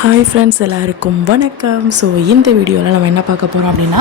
Hi friends, எல்லாருக்கும் வணக்கம். So இந்த வீடியோவில் நம்ம என்ன பார்க்க போகிறோம் அப்படின்னா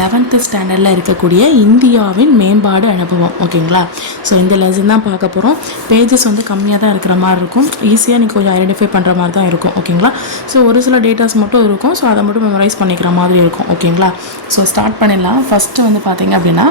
11th ஸ்டாண்டர்டில் இருக்கக்கூடிய இந்தியாவின் மேம்பாடு அனுபவம். ஓகேங்களா? ஸோ இந்த லெசன் தான் பார்க்க போகிறோம். பேஜஸ் வந்து கம்மியாக தான் இருக்கிற மாதிரி இருக்கும். ஈஸியாக நீங்கள் கொஞ்சம் ஐடென்டிஃபை பண்ணுற மாதிரி தான் இருக்கும். ஓகேங்களா? ஸோ ஒரு சில டேட்டாஸ் மட்டும் இருக்கும். ஸோ அதை மட்டும் மெமரைஸ் பண்ணிக்கிற மாதிரி இருக்கும். ஓகேங்களா? ஸோ ஸ்டார்ட் பண்ணிடலாம். ஃபஸ்ட்டு வந்து பார்த்தீங்க அப்படின்னா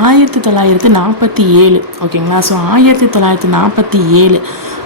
1947. ஓகேங்களா? ஸோ 1947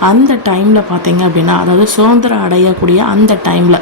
அந்த டைமில் பார்த்தீங்க அப்படின்னா, அதாவது சுதந்திரம் அடையக்கூடிய அந்த டைமில்,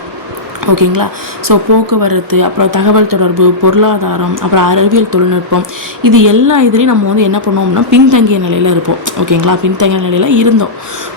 ஓகேங்களா? ஸோ போக்குவரத்து, அப்புறம் தகவல் தொடர்பு, பொருளாதாரம், அப்புறம் அறிவியல் தொழில்நுட்பம், இது எல்லா இதுலேயும் நம்ம வந்து என்ன பண்ணுவோம்னா பின்தங்கிய நிலையில் இருப்போம். ஓகேங்களா? பின்தங்கிய நிலையில் இருந்தோம்.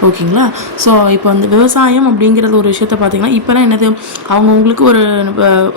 ஓகேங்களா? ஸோ இப்போ வந்து விவசாயம் அப்படிங்கிறது ஒரு விஷயத்த பார்த்தீங்கன்னா, இப்போலாம் என்னது, அவங்கவுங்களுக்கு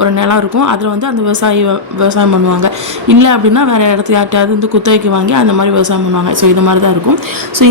ஒரு நிலம் இருக்கும். அதில் வந்து அந்த விவசாயம் பண்ணுவாங்க. இல்லை அப்படின்னா வேறு இடத்துல யார்ட்டையாவது வந்து குத்தகைக்கு வாங்கி அந்த மாதிரி விவசாயம் பண்ணுவாங்க. ஸோ இது மாதிரி தான் இருக்கும். ஸோ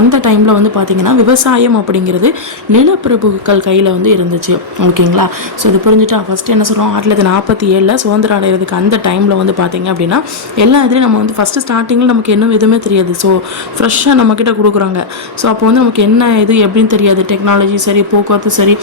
அந்த டைமில் வந்து பார்த்திங்கன்னா விவசாயம் அப்படிங்கிறது நிலப்பிரபுக்கள் கையில் வந்து இருந்துச்சு. ஓகேங்களா? ஸோ இது புரிஞ்சுட்டா ஃபஸ்ட்டு என்ன சொல்கிறோம், 1947 சுதந்திரம் அடைகிறதுக்கு அந்த டைமில் வந்து பார்த்திங்க அப்படின்னா எல்லா இதுலேயும் நம்ம வந்து ஃபஸ்ட்டு ஸ்டார்டிங்கில் நமக்கு இன்னும் எதுவுமே தெரியாது. ஸோ ஃப்ரெஷ்ஷாக நம்மக்கிட்ட கொடுக்குறாங்க. ஸோ அப்போ வந்து நமக்கு என்ன இது எப்படின்னு தெரியாது. டெக்னாலஜி சரி, போக்குவரத்து சரி,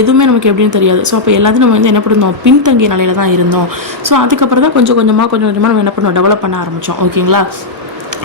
எதுவுமே நமக்கு எப்படின்னு தெரியாது. ஸோ அப்போ எல்லாத்தையும் நம்ம வந்து என்ன பண்ணிருந்தோம், பின்தங்கிய நிலையில் தான் இருந்தோம். ஸோ அதுக்கப்புறம் தான் கொஞ்சம் கொஞ்சமாக நம்ம என்ன பண்ணோம், டெவலப் பண்ண ஆரம்பித்தோம். ஓகேங்களா?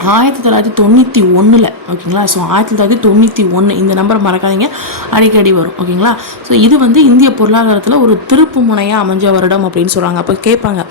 1991. ஓகேங்களா? ஸோ 1991 இந்த நம்பர் மறக்காதீங்க, அடிக்கடி வரும். ஓகேங்களா? ஸோ இது வந்து இந்திய பொருளாதாரத்தில் ஒரு திருப்பு முனையாக அமைஞ்ச வருடம் அப்படின்னு சொல்கிறாங்க. அப்போ கேட்பாங்க,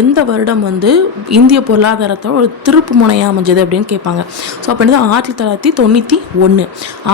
எந்த வருடம் வந்து இந்திய பொருளாதாரத்தில் ஒரு திருப்பு முனையாக அமைஞ்சது அப்படின்னு கேட்பாங்க. ஸோ அப்போ என்னது, 1991.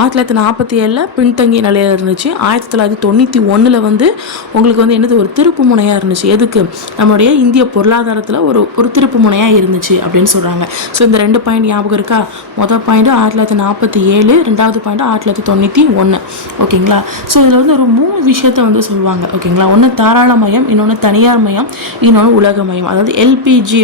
1947 பின்தங்கிய நிலையில் இருந்துச்சு. 1991 வந்து உங்களுக்கு வந்து என்னது, ஒரு திருப்பு முனையாக இருந்துச்சு. எதுக்கு? நம்மளுடைய இந்திய பொருளாதாரத்தில் ஒரு திருப்பு முனையாக இருந்துச்சு அப்படின்னு சொல்கிறாங்க. ஸோ இந்த 2 பாயிண்ட் ஞாபகம் இருக்கா? மொதல் பாயிண்ட் 1947, ரெண்டாவது பாயிண்ட் 1991. ஓகேங்களா? ஸோ இதில் வந்து ஒரு 3 விஷயத்த வந்து சொல்லுவாங்க. ஓகேங்களா? ஒன்று தாராளமயம், இன்னொன்று தனியார் மயம், இன்னொன்று உலகமயம். அதாவது எல்பிஜி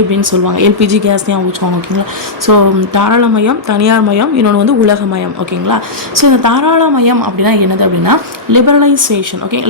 அப்படின்னு சொல்லுவாங்க. எல்பிஜி கேஸ் தான் வச்சுக்கோங்க. ஓகேங்களா? ஸோ தாராளமயம், தனியார் மயம், இன்னொன்று வந்து உலகமயம். ஓகேங்களா? ஸோ இந்த தாராளமயம் அப்படின்னா என்னது அப்படின்னா லிபரலைசேஷன். ஓகே,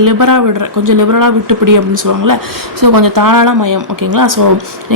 கொஞ்சம் லிபரலாக விட்டுப்பிடி அப்படின்னு சொல்லுவாங்கள்ல. ஸோ கொஞ்சம் தாராளமயம். ஓகேங்களா? ஸோ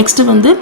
நெக்ஸ்ட்டு வந்து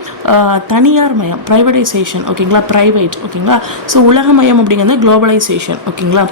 தனியார் மயம், ப்ரைவேடைசேஷன். ஓகேங்களா? ப்ரைவேட். ஓகேங்களா? ஸோ உலகமயம் அப்படிங்கிறது குளோபலைசேஷன். ஓகேங்களா?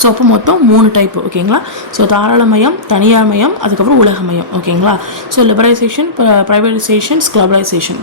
ஸோ அப்போ மொத்தம் 3 டைப்பு. ஓகேங்களா? ஸோ தாராளமயம், தனியார் மயம், அதுக்கப்புறம் உலகமயம். ஓகேங்களா? So liberalisation, ப்ரைவேடைசேஷன்ஸ்,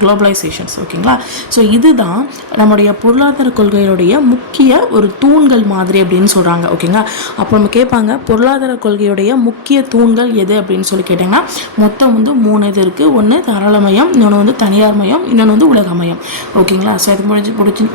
குளோபலைசேஷன்ஸ். ஓகேங்களா? ஸோ இதுதான் நம்முடைய பொருளாதார கொள்கையுடைய முக்கிய ஒரு தூண்கள் மாதிரி அப்படின்னு சொல்கிறாங்க. ஓகேங்களா? அப்போ நம்ம கேட்பாங்க, பொருளாதார கொள்கையுடைய முக்கிய தூண்கள் எது அப்படின்னு சொல்லி கேட்டிங்கன்னா மொத்தம் வந்து 3 இது இருக்குது. ஒன்று தாராளமயம், இன்னொன்று வந்து தனியார் மயம், இன்னொன்று வந்து உலகமயம். ஓகேங்களா? ஸோ இது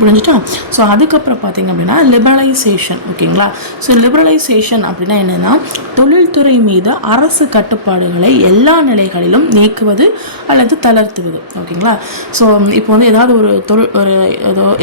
முடிஞ்சிட்டா. ஸோ அதுக்கப்புறம் பார்த்திங்க அப்படின்னா லிபரலைசேஷன். ஓகேங்களா? ஸோ லிபரலைசேஷன் அப்படின்னா என்னென்னா, தொழில்துறை மீது அரசு கட்டுப்பாடுகளை எல்லா நிலைகளிலும் நீக்குவது அல்லது தளர்த்துவது. ஓகேங்களா? ஸோ இப்போ வந்து ஏதாவது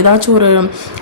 ஏதாச்சும் ஒரு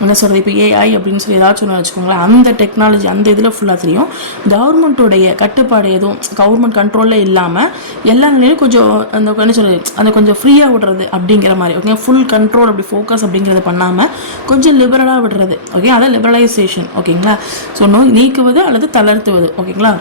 என்ன சொல்கிறது, இப்போ ஏஐ அப்படின்னு சொல்லி ஏதாச்சும் ஒன்று வச்சுக்கோங்களேன். அந்த டெக்னாலஜி அந்த இதில் ஃபுல்லாக தெரியும். கவர்மெண்ட்டோடைய கட்டுப்பாடு எதுவும் கவர்மெண்ட் கண்ட்ரோலில் இல்லாமல் எல்லா நிலையிலும் கொஞ்சம் அந்த என்ன சொல்கிறது, அந்த கொஞ்சம் ஃப்ரீயாக விடுறது அப்படிங்கிற மாதிரி. ஓகே, ஃபுல் கண்ட்ரோல் அப்படி ஃபோக்கஸ் அப்படிங்கிறத பண்ணாமல் கொஞ்சம் லிபரலாக விடுறது. ஓகே, அதான் லிபரலைசேஷன். ஓகேங்களா? ஸோ நீக்குவது அல்லது தளர்த்துவது. ஓகேங்களா?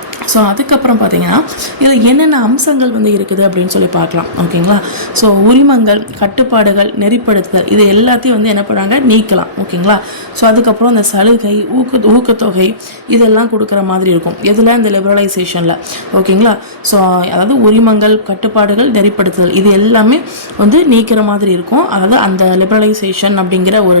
ஸோ அதுக்கப்புறம் பார்த்தீங்கன்னா இதில் என்னென்ன அம்சங்கள் வந்து இருக்குது அப்படின்னு சொல்லி பார்க்கலாம். ஓகேங்களா? ஸோ உரிமங்கள், கட்டுப்பாடுகள், நெறிப்படுத்துதல், இது எல்லாத்தையும் வந்து என்ன பண்ணுறாங்க, நீக்கலாம். ஓகேங்களா? ஸோ அதுக்கப்புறம் அந்த சலுகை, ஊக்கத்தொகை இதெல்லாம் கொடுக்குற மாதிரி இருக்கும். எதில்? இந்த லிபரலைசேஷனில். ஓகேங்களா? ஸோ அதாவது உரிமங்கள், கட்டுப்பாடுகள், நெறிப்படுத்துதல் இது எல்லாமே வந்து நீக்கிற மாதிரி இருக்கும். அதாவது அந்த லிபரலைசேஷன் அப்படிங்கிற ஒரு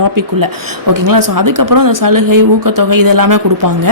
டாபிக் உள்ள. ஓகேங்களா? ஸோ அதுக்கப்புறம் அந்த சலுகை, ஊக்கத்தொகை இதெல்லாமே கொடுப்பாங்க.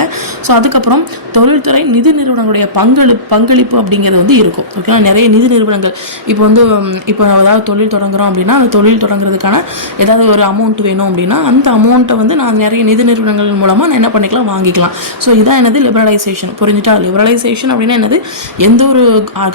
ஸோ அதுக்கப்புறம் தொழில்துறை, நிதி நிறுவனங்களுடைய பங்களிப்பு அப்படிங்கிறது வந்து இருக்கும். ஓகேங்களா? நிறைய நிதி நிறுவனங்கள் இப்போ ஏதாவது தொழில் தொடங்குறோம் அப்படின்னா அந்த தொழில் தொடங்குறதுக்கான ஏதாவது ஒரு அமௌண்ட் வேணும் அப்படின்னா அந்த அமௌண்ட்டை வந்து நான் நிறைய நிதி நிறுவனங்கள் மூலமாக நான் என்ன பண்ணிக்கலாம், வாங்கிக்கலாம். ஸோ இதான் என்னது, லிபரலைசேஷன். புரிஞ்சுட்டா? லிபரலைசேஷன் அப்படின்னா என்னது, எந்த ஒரு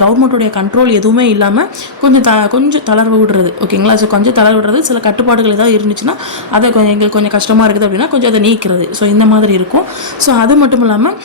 கவர்மெண்ட்டுடைய கண்ட்ரோல் எதுவுமே இல்லாமல் கொஞ்சம் தளர்வு விடுறது. ஓகேங்களா? ஸோ கொஞ்சம் தளர்வு விடுறது. சில கட்டுப்பாடுகள் ஏதாவது இருந்துச்சுன்னா அதை எங்களுக்கு கொஞ்சம் கஷ்டமாக இருக்குது அப்படின்னா கொஞ்சம் அதை நீக்கிறது. ஸோ இந்த மாதிரி இருக்கும். ஸோ அது மட்டும் இல்லாமல்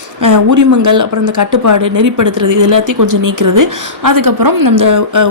உரிமங்கள், அப்புறம் அப்புறம் இந்த கட்டுப்பாடு நெறிப்படுத்துறது இது எல்லாத்தையும் கொஞ்சம் நீக்கிறது. அதுக்கப்புறம் இந்த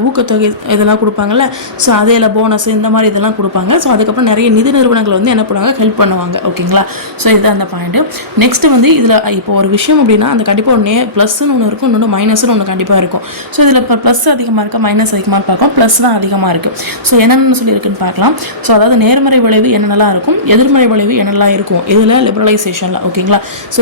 ஊக்கத்தொகை இதெல்லாம் கொடுப்பாங்கல்ல, ஸோ அதில் போனஸ் இந்த மாதிரி இதெல்லாம் கொடுப்பாங்க. ஸோ அதுக்கப்புறம் நிறைய நிதி நிறுவனங்கள் வந்து என்ன பண்ணுவாங்க, ஹெல்ப் பண்ணுவாங்க. ஓகேங்களா, ஸோ இதுதான் அந்த பாயிண்ட். நெக்ஸ்ட் வந்து இதில் இப்போ ஒரு விஷயம் அப்படின்னா அந்த கண்டிப்பாக ஒன்று ப்ளஸ்ன்னு ஒன்று இருக்கும், இன்னொன்று மைனஸ்ன்னு ஒன்று கண்டிப்பாக இருக்கும். ஸோ இதில் இப்போ ப்ளஸ் அதிகமாக இருக்கா மைனஸ் அதிகமாக பார்க்கலாம், ப்ளஸ் தான் அதிகமாக இருக்குது. ஸோ என்னென்னு சொல்லியிருக்குன்னு பார்க்கலாம். ஸோ அதாவது நேர்மறை விளைவு என்னென்னலாம் இருக்கும், எதிர்மறை விளைவு என்னெல்லாம் இருக்கும் இதில் லிபரலைசேஷனில். ஓகேங்களா, ஸோ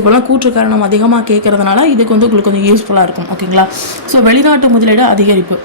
இப்போலாம் கூற்று காரணம் அதிகமாக கேட்கறதுனால இதுக்கு வந்து உங்களுக்கு கொஞ்சம் யூஸ்ஃபுல்லாக இருக்கும். ஓகேங்களா, ஸோ வெளிநாட்டு முதலீடு அதிகரிப்பு.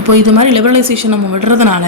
இப்போ இது மாதிரி லிபரலைசேஷன் நம்ம விடுறதுனால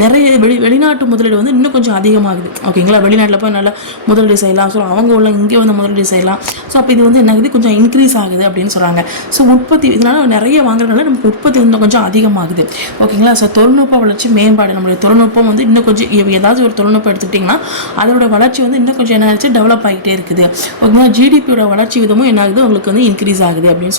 நிறைய வெளிநாட்டு முதலீடு வந்து இன்னும் கொஞ்சம் அதிகமாகுது. ஓகேங்களா, வெளிநாட்டில் போய் நல்லா முதலீடு செய்யலாம். ஸோ அவங்க உள்ள இங்கே வந்து முதலீடு செய்யலாம். ஸோ அப்போ இது வந்து என்ன ஆகுது, கொஞ்சம் இன்க்ரீஸ் ஆகுது அப்படின்னு சொல்கிறாங்க. ஸோ உற்பத்தி இதனால நிறைய வாங்குறதுனால நமக்கு உற்பத்தி இன்னும் கொஞ்சம் அதிகமாகுது. ஓகேங்களா, ஸோ தொழில்நுட்ப வளர்ச்சி மேம்பாடு. நம்மளுடைய தொழில்நுட்பம் வந்து இன்னும் கொஞ்சம் ஏதாவது ஒரு தொழில்நுட்பம் எடுத்துக்கிட்டிங்கன்னா அதோட வளர்ச்சி வந்து இன்னும் கொஞ்சம் என்ன ஆச்சு, டெவலப் ஆகிட்டே இருக்குது. ஓகேங்களா, ஜிடிபியோட வளர்ச்சி விதமும் என்ன ஆகுது, உங்களுக்கு வந்து இன்க்ரீஸ் ஆகுது அப்படின்னு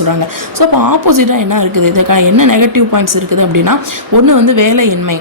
சொல்கிறாங்க. ஸோ அப்போ ஆப்போசிட்டாக என்ன இருக்குது, இதுக்கான என்ன நெகட்டிவ் பாயிண்ட்ஸ் இருக்குது அப்படின்னா, ஒன்று வந்து வேலையின்மை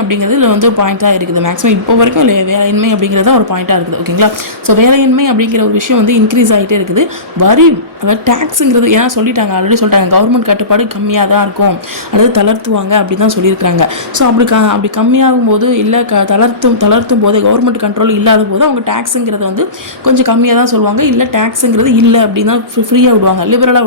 அப்படிங்கிறது இதில் வந்து பாயிண்ட்டாக இருக்குது. மேக்ஸிமம் இப்போ வரைக்கும் வேலையின்மை அப்படிங்கிறது ஒரு பாயிண்ட்டாக இருக்குது. ஓகேங்களா, ஸோ வேலையின்மை அப்படிங்கிற ஒரு விஷயம் வந்து இன்க்ரீஸ் ஆகிட்டே இருக்குது. வரி அதாவது டேக்ஸுங்கிறது ஏன்னா சொல்லிட்டாங்க, ஆல்ரெடி சொல்லிட்டாங்க, கவர்மெண்ட் கட்டுப்பாடு கம்மியாக தான் இருக்கும், அல்லது தளர்த்துவாங்க அப்படி தான் சொல்லியிருக்காங்க. ஸோ அப்படி கம்மியாகும் போது இல்லை தளர்த்தும் போது கவர்மெண்ட் கண்ட்ரோல் இல்லாத போது அவங்க டேக்ஸுங்கிறது வந்து கொஞ்சம் கம்மியாக தான் சொல்லுவாங்க, இல்லை டேக்ஸுங்கிறது இல்லை அப்படின்னா ஃப்ரீயாக விடுவாங்க, லிபரலாக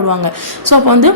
விடுவாங்க. ஸோ அப்போ வந்து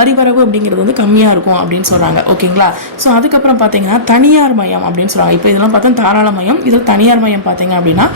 வரி வரவு அப்படிங்கிறது வந்து கம்மியாக இருக்கும் அப்படின்னு சொல்கிறாங்க. ஓகேங்களா, ஸோ அதுக்கப்புறம் பார்த்தீங்கன்னா தனியார் மயம் அப்படின்னு சொல்கிறாங்க. இப்போ இதெல்லாம் பார்த்தா தாராள மயம், இதில் தனியார் மயம் பார்த்தீங்க அப்படின்னா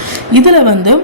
இதில் வந்து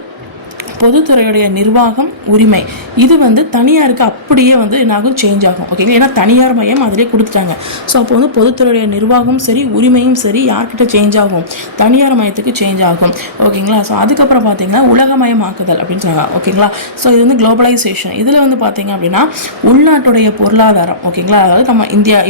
பொதுத்துறையுடைய நிர்வாகம் உரிமை இது வந்து தனியாருக்கு அப்படியே வந்து என்னாகும், சேஞ்ச் ஆகும். ஓகேங்களா, ஏன்னா தனியார் மையம் அதிலே கொடுத்துட்டாங்க. ஸோ அப்போ வந்து பொதுத்துறையுடைய நிர்வாகம் சரி உரிமையும் சரி யார்கிட்ட சேஞ்ச் ஆகும், தனியார் மயத்துக்கு சேஞ்ச் ஆகும். ஓகேங்களா, ஸோ அதுக்கப்புறம் பார்த்தீங்கன்னா உலகமயமாக்குதல் அப்படின்னு சொல்கிறாங்க. ஓகேங்களா, ஸோ இது வந்து குளோபலைசேஷன். இதில் வந்து பார்த்தீங்க அப்படின்னா உள்நாட்டுடைய பொருளாதாரம். ஓகேங்களா, அதாவது நம்ம இந்தியா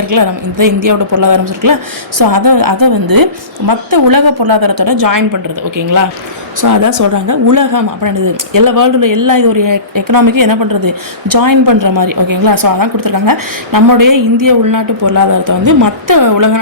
இருக்குல்ல, நம்ம இந்தியாவோட பொருளாதாரம் இருக்குல்ல, ஸோ அதை வந்து மற்ற உலக பொருளாதாரத்தோட ஜாயின் பண்ணுறது. ஓகேங்களா, ஸோ அதான் சொல்கிறாங்க உலகம் அப்படின்றது எல்லா வேர்ல்டில் எல்லா இது ஒரு எக்கனாமிக்கும் என்ன பண்ணுறது, ஜாயின் பண்ணுற மாதிரி. ஓகேங்களா, ஸோ அதான் கொடுத்துருக்காங்க. நம்மளுடைய இந்திய உள்நாட்டு பொருளாதாரத்தை வந்து மற்ற உலக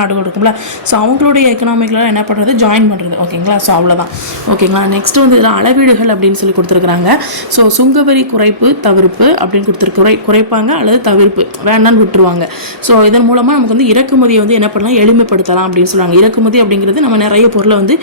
நாடுகள் இருக்கும்ல, ஸோ அவங்களுடைய எக்கனாமிக்கெலாம் என்ன பண்ணுறது, ஜாயின் பண்ணுறது. ஓகேங்களா, ஸோ அவ்வளோதான். ஓகேங்களா, நெக்ஸ்ட் வந்து இதில் அளவீடுகள் அப்படின்னு சொல்லி கொடுத்துருக்குறாங்க. ஸோ சுங்கவரி குறைப்பு தவிர்ப்பு அப்படின்னு குறைப்பாங்க அல்லது தவிர்ப்பு வேண்டான்னு விட்டுருவாங்க. ஸோ இதன் மூலமாக நமக்கு வந்து இறக்குமதியை வந்து என்ன பண்ணலாம், எளிமைப்படுத்தலாம் அப்படின்னு சொல்லுவாங்க. இறக்குமதி அப்படிங்கிறது நம்ம நிறைய பொருளை வந்து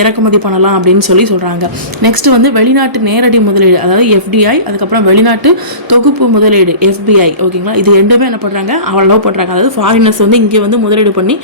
இறக்குமதி பண்ணலாம் அப்படின்னு சொல்கிறாங்க. நெக்ஸ்ட் வந்து வெளிநாட்டு நேரடி முதலீடு அதாவது எஃப்டிஐ, அதுக்கப்புறம் வெளிநாட்டு தொகுப்பு முதலீடு எஃபிஐ. ஓகேங்களா, இது ரெண்டுமே என்ன பண்ணுறாங்க, அவ்வளோ பண்ணுறாங்க. அதாவது ஃபாரினர்ஸ் வந்து இங்கே வந்து முதலீடு பண்ணி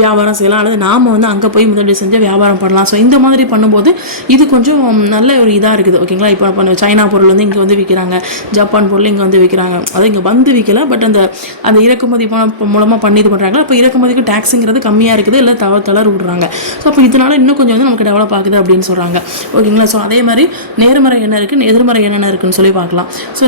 வியாபாரம் செய்யலாம், அல்லது நாம் வந்து அங்கே போய் முதலீடு செஞ்சு வியாபாரம் பண்ணலாம். ஸோ இந்த மாதிரி பண்ணும்போது இது கொஞ்சம் நல்ல ஒரு இதாக இருக்குது. ஓகேங்களா, இப்போ சைனா பொருள் வந்து இங்கே வந்து விற்கிறாங்க, ஜப்பான் பொருள் இங்கே வந்து விற்கிறாங்க, அது இங்கே வந்து விற்கல, பட் அந்த இறக்குமதி மூலமாக பண்ணி இது பண்ணுறாங்க. அப்போ இறக்குமதிக்கு டேக்ஸுங்கிறது கம்மியாக இருக்குது, இல்லை தளர விடுறாங்க. ஸோ அப்போ இதனால இன்னும் கொஞ்சம் வந்து நமக்கு டெவலப் ஆகுது அப்படின்னு சொல்கிறாங்க. ஓகேங்களா, ஸோ அதே மாதிரி நேர்மறை என்ன இருக்குது, எதிர்மறை என்னென்ன இருக்குன்னு சொல்லி பார்க்கலாம். ஸோ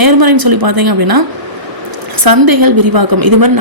நேர்மறைன்னு சொல்லி பார்த்தீங்க அப்படின்னா சந்தைகள் விரிவாக்கம். இது மாதிரி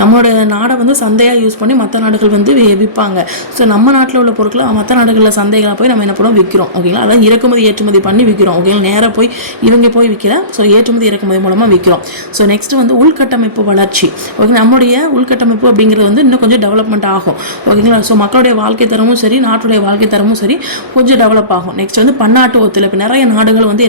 நம்மளுடைய நாடை வந்து சந்தையாக யூஸ் பண்ணி மற்ற நாடுகள் வந்து விற்பாங்க. ஸோ நம்ம நாட்டில் உள்ள பொருட்களை மற்ற நாடுகளில் சந்தைகளை போய் நம்ம என்ன பண்ணுவோம், விற்கிறோம். ஓகேங்களா, அதாவது இறக்குமதி ஏற்றுமதி பண்ணி விற்கிறோம். ஓகேங்களா, நேராக போய் இவங்க போய் விற்கிற, ஸோ ஏற்றுமதி இறக்குமதி மூலமாக விற்கிறோம். ஸோ நெக்ஸ்ட் வந்து உள்கட்டமைப்பு வளர்ச்சி. ஓகே, நம்முடைய உள்கட்டமைப்பு அப்படிங்கிறது வந்து இன்னும் கொஞ்சம் டெவலப்மெண்ட் ஆகும். ஓகேங்களா, ஸோ மக்களுடைய வாழ்க்கை தரமும் சரி நாட்டுடைய வாழ்க்கை தரமும் சரி கொஞ்சம் டெவலப் ஆகும். நெக்ஸ்ட் வந்து பன்னாட்டு ஒத்துழைப்பு. நிறைய நாடுகள் வந்து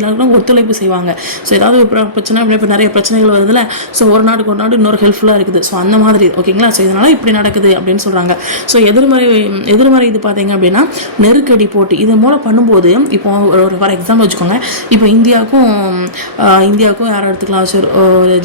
எல்லாருக்கும் ஒத்துழைப்பு செய்வாங்க. ஸோ ஏதாவது ஒரு பிரச்சனை, இப்போ நிறைய பிரச்சனைகள் வருதுல, ஸோ ஒரு நாடு இன்னொரு ஹெல்ப்ஃபுல்லாக இருக்குது. ஸோ அந்த மாதிரி. ஓகேங்களா, ஸோ இதனால் இப்படி நடக்குது அப்படின்னு சொல்கிறாங்க. ஸோ எதிர்மறை இது பார்த்தீங்க அப்படின்னா நெருக்கடி போட்டி. இது மூலம் பண்ணும்போது இப்போ ஒரு ஃபார் எக்ஸாம்பிள் வச்சுக்கோங்க, இப்போ இந்தியாவுக்கும் யாரை எடுத்துக்கலாம்,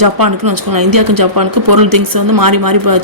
ஜப்பானுக்குன்னு வச்சுக்கோங்க. இந்தியாவுக்கும் ஜப்பானுக்கு பொருள் திங்ஸ் வந்து மாறி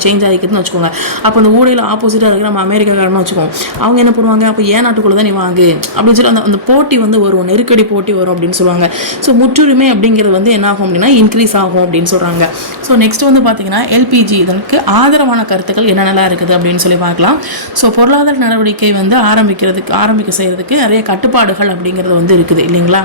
சேஞ்ச் ஆகிக்குதுன்னு வச்சுக்கோங்க. அப்போ அந்த ஊடையில் ஆப்போசிட்டாக இருக்கிற நம்ம அமெரிக்காக்காரன்னு வச்சுக்கோங்க. அவங்க என்ன பண்ணுவாங்க, அப்போ ஏன் நாட்டுக்குள்ளே தான் நீ வாங்கு அப்படின்னு சொல்லி அந்த போட்டி வந்து வரும், நெருக்கடி போட்டி வரும் அப்படின்னு சொல்லுவாங்க. ஸோ முற்றுரிமை அப்படிங்கிறது வந்து என்ன ஆகும் அப்படின்னா இன்க்ரீஸ் ஆகும் அப்படின்னு சொல்கிறாங்க. ஸோ நெக்ஸ்ட் வந்து பார்த்தீங்கன்னா எல்பிஜி, இதற்கு ஆதரவான கருத்துக்கள் என்னென்னலாம் இருக்குது அப்படின்னு சொல்லி பார்க்கலாம். ஸோ பொருளாதார நடவடிக்கை வந்து ஆரம்பிக்க செய்கிறதுக்கு நிறைய கட்டுப்பாடுகள் அப்படிங்கிறது வந்து இருக்குது இல்லைங்களா.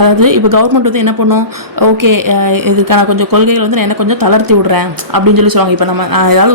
அதாவது இப்போ கவர்மெண்ட் வந்து என்ன பண்ணும், ஓகே இதுக்கான கொஞ்சம் கொள்கைகள் வந்து நான் என்ன கொஞ்சம் தளர்த்தி விடுறேன் அப்படின்னு சொல்லி சொல்லுவாங்க. இப்போ நம்ம ஏதாவது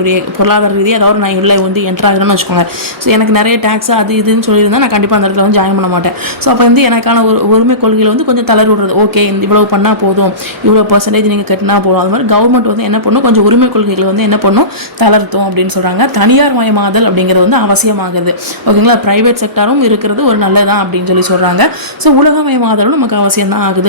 ஒரு பொருளாதார ரீதியாக ஏதாவது நான் உள்ள வந்து என்ட்ரு ஆகிறேன்னு வச்சுக்கோங்க. ஸோ எனக்கு நிறைய டேக்ஸ் அது இதுன்னு சொல்லியிருந்தா நான் கண்டிப்பாக அந்த இடத்துல வந்து ஜாயின் பண்ண மாட்டேன். ஸோ அப்போ வந்து எனக்கான ஒரு உரிமை கொள்கையில் வந்து கொஞ்சம் தளர்வு விடுறது, ஓகே இவ்வளோ பண்ணால் போதும், இவ்வளோ பர்சன்டேஜ் நீங்கள் கட்டினா போதும். அது மாதிரி கவர்மெண்ட் வந்து என்ன பண்ணும், கொஞ்சம் உரிமை கொள்கைகளை வந்து என்ன பண்ணும், தளர்த்தும் அப்படின்னு சொல்கிறாங்க. தனியார் மயமாதல் அப்படிங்கிறது வந்து அவசியமாகுது. ஓகேங்களா, ப்ரைவேட் செக்டாரும் இருக்கிறது ஒரு நல்லதான் அப்படின்னு சொல்லி சொல்கிறாங்க. ஸோ உலகமயமாதலும் நமக்கு அவசியம் தான் ஆகுது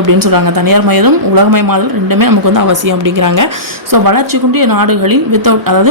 அப்படின்னு சொல்கிறாங்க. தனியார் மயமும் உலகமயமாதல் ரெண்டுமே நமக்கு வந்து அவசியம் அப்படிங்கிறாங்க. ஸோ வளர்ச்சி குன்றிய நாடுகளின் அதாவது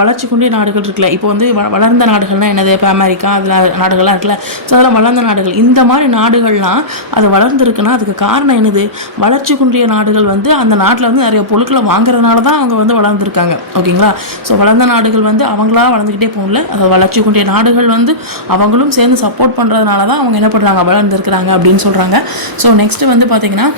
வளர்ச்சி குன்றிய நாடுகள் இருக்குல்ல, இப்போ வந்து வளர்ந்த நாடுகள்னால் என்னது, இப்போ அமெரிக்கா அதில் நாடுகள்லாம் இருக்குல்ல. ஸோ அதெல்லாம் வளர்ந்த நாடுகள். இந்த மாதிரி நாடுகள்லாம் அது வளர்ந்துருக்குன்னா அதுக்கு காரணம் என்னது, வளர்ச்சி குன்றிய நாடுகள் வந்து அந்த நாட்டில் வந்து நிறைய பொருட்களை வாங்குறதுனால தான் அவங்க வந்து வளர்ந்துருக்காங்க. ஓகேங்களா, ஸோ வளர்ந்த நாடுகள் வந்து அவங்களா வளர்ந்துக்கிட்டே போகல, அது வளர்ச்சி குன்றிய நாடுகள் வந்து அவங்களும் சேர்ந்து சப்போர்ட் பண்ணுறதுனால தான் அவங்க என்ன பண்ணுறாங்க, வளர்ந்துருக்குறாங்க அப்படின்னு சொல்கிறாங்க. ஸோ நெக்ஸ்ட் வந்து பார்த்தீங்கன்னா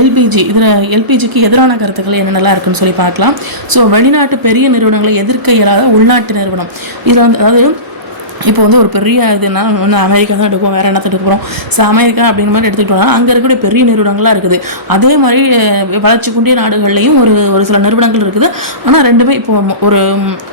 எல்பிஜி. இதில் எல்பிஜிக்கு எதிரான கருத்துக்கள் என்னென்னலாம் இருக்குன்னு சொல்லி பார்க்கலாம். ஸோ வெளிநாட்டு பெரிய நிறுவனங்களை எதிர்க்க இயலாத உள்நாட்டு நிறுவனம். இதில் வந்து அதாவது இப்போ வந்து ஒரு பெரிய இதுனா வந்து அமெரிக்கா தான் எடுப்போம், வேறு என்னத்தை எடுக்க போகிறோம். ஸோ அமெரிக்கா அப்படிங்கிற மாதிரி எடுத்துக்கிட்டோம்னா அங்கே இருக்கக்கூடிய பெரிய நிறுவனங்களாக இருக்குது. அதே மாதிரி வளர்ச்சி குண்டிய நாடுகள்லேயும் ஒரு சில நிறுவனங்கள் இருக்குது. ஆனால் ரெண்டுமே இப்போ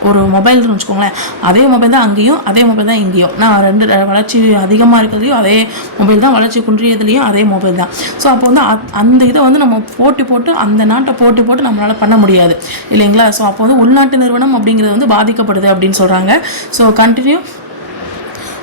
ஒரு மொபைல்னு வச்சுக்கோங்களேன், அதே மொபைல் தான் அங்கேயும், அதே மொபைல் தான் இங்கேயும். நான் ரெண்டு வளர்ச்சி அதிகமாக இருக்கிறதையும் அதே மொபைல் தான், வளர்ச்சி குன்றியதுலேயும் அதே மொபைல் தான். ஸோ அப்போ வந்து அந்த இதை வந்து நம்ம போட்டு அந்த நாட்டை போட்டு நம்மளால் பண்ண முடியாது இல்லைங்களா. ஸோ அப்போ வந்து உள்நாட்டு நிறுவனம் அப்படிங்கிறது வந்து பாதிக்கப்படுது அப்படின்னு சொல்கிறாங்க. So continue.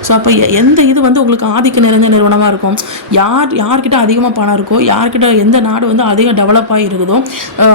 ஸோ அப்போ எந்த இது வந்து உங்களுக்கு ஆதிக்க நிறைஞ்ச நிறுவனமாக இருக்கும், யார்கிட்ட அதிகமாக பணம் இருக்கோ, யார்கிட்ட எந்த நாடு வந்து அதிகம் டெவலப் ஆகி இருக்குதோ,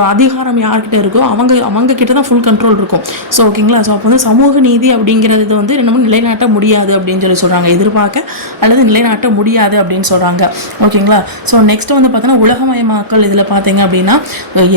அதிகாரம் யார்கிட்ட இருக்கோ அவங்க கிட்ட தான் ஃபுல் கண்ட்ரோல் இருக்கும். ஸோ ஓகேங்களா. ஸோ அப்போ வந்து சமூக நீதி அப்படிங்கிறது வந்து என்னமோ நிலைநாட்ட முடியாது அப்படின்னு சொல்லி சொல்கிறாங்க, எதிர்பார்க்க அல்லது நிலைநாட்ட முடியாது அப்படின்னு சொல்கிறாங்க. ஓகேங்களா. ஸோ நெக்ஸ்ட் வந்து பார்த்தோன்னா உலகமயமாக்கல். இதில் பார்த்தீங்க அப்படின்னா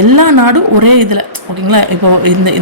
எல்லா நாடும் ஒரே இதில், ஓகேங்களா. இப்போ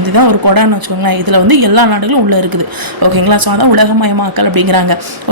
இதுதான் ஒரு கொடான்னு வச்சுக்கோங்களேன், இதில் வந்து எல்லா நாடுகளும் உள்ளே இருக்குது. ஓகேங்களா. ஸோ அதான் உலகமயமாக்கல் அப்படிங்கிறாங்க.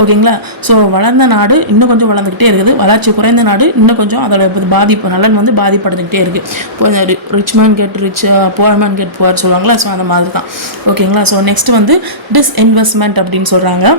ஓகேங்களா. ஸோ வளர்ந்த நாடு இன்னும் கொஞ்சம் வளர்ந்துக்கிட்டே இருக்குது, வளர்ச்சி குறைந்த நாடு இன்னும் கொஞ்சம் அதோட பாதிப்பு நலன் வந்து பாதிப்படைஞ்சிக்கிட்டே இருக்குது. இப்போ rich man get rich, poor man get poor சொல்லுவாங்களா. ஸோ அந்த மாதிரி தான். ஓகேங்களா. ஸோ நெக்ஸ்ட் வந்து டிஸ்இன்வெஸ்ட்மெண்ட் அப்படின்னு சொல்கிறாங்க.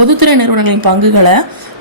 பொதுத்துறை நிறுவனங்களின் பங்குகளை,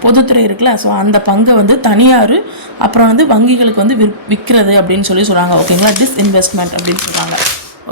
பொதுத்துறை இருக்குல்ல, ஸோ அந்த பங்கை வந்து தனியார் அப்புறம் வந்து வங்கிகளுக்கு வந்து விற்கிறது அப்படின்னு சொல்லி சொல்கிறாங்க. ஓகேங்களா. டிஸ்இன்வெஸ்ட்மெண்ட் அப்படின்னு சொல்கிறாங்க.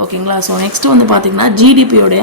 ஓகேங்களா. ஸோ நெக்ஸ்ட் வந்து பார்த்திங்கன்னா ஜிடிபியோடைய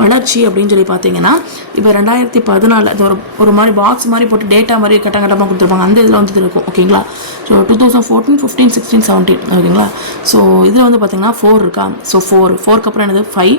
வளர்ச்சி அப்படின்னு சொல்லி பார்த்தீங்கன்னா இப்போ 2014 அது ஒரு மாதிரி பாக்ஸ் மாதிரி போட்டு டேட்டா மாதிரி கட்டமாக கொடுத்துருப்பாங்க, அந்த இதில் வந்து இருக்கும். ஓகேங்களா. ஸோ 2014, 15, 16, 17. ஓகேங்களா. ஸோ இதில் வந்து பார்த்திங்கன்னா 4 இருக்கா. ஸோ 4க்கு அப்புறம் என்னது 5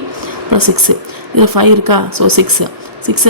+ 6. இதில் 5 இருக்கா. ஸோ 6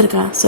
இருக்கா. ஸோ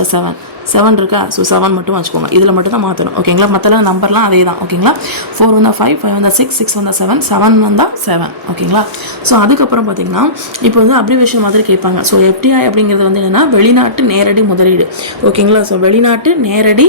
7 இருக்கா. ஸோ 7 மட்டும் வச்சுக்கோங்க, இதில் மட்டும் தான் மாற்றணும். ஓகேங்களா. மற்றெல்லாம் நம்பர்லாம் அதே தான். ஓகேங்களா. 4 வந்தால் 5, 5 வந்தால் 6, 6 வந்தால் 7, 7 வந்தால் 7. ஓகேங்களா. ஸோ அதுக்கப்புறம் பார்த்தீங்கன்னா இப்போ வந்து அப்ரிவேஷன் மாதிரி கேட்பாங்க. ஸோ எஃப்டிஐ அப்படிங்கிறது வந்து என்னென்னா வெளிநாட்டு நேரடி முதலீடு. ஓகேங்களா. ஸோ வெளிநாட்டு நேரடி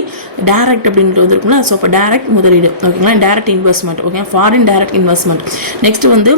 டைரக்ட் அப்படின்ட்டு வந்துருக்குங்களா. ஸோ இப்போ டைரக்ட் முதலீடு. ஓகேங்களா. Direct investment. Okay, foreign direct investment. Next வந்து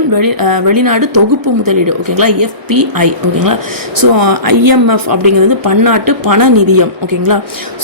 வெளிநாடு தொகுப்பு முதலீடு. ஓகேங்களா. எஃபிஐ. ஓகேங்களா. ஸோ ஐஎம்எஃப் அப்படிங்கிறது பன்னாட்டு பண நிதியம். ஓகேங்களா.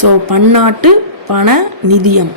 ஸோ பன்னாட்டு பண நிதியம்.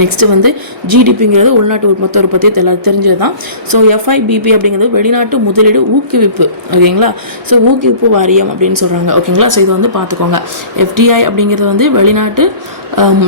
நெக்ஸ்ட் வந்து ஜிடிபிங்கிறது உள்நாட்டு மொத்த உற்பத்தி தெரிஞ்சது தான். ஸோ எஃப்ஐபிபி அப்படிங்கிறது வெளிநாட்டு முதலீடு ஊக்குவிப்பு. ஓகேங்களா. ஸோ ஊக்குவிப்பு வாரியம் அப்படின்னு சொல்கிறாங்க. ஓகேங்களா. ஸோ இது வந்து பார்த்துக்கோங்க. எஃப்டிஐ அப்படிங்கிறது வந்து வெளிநாட்டு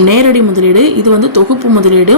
நேரடி முதலீடு, இது வந்து தொகுப்பு முதலீடு,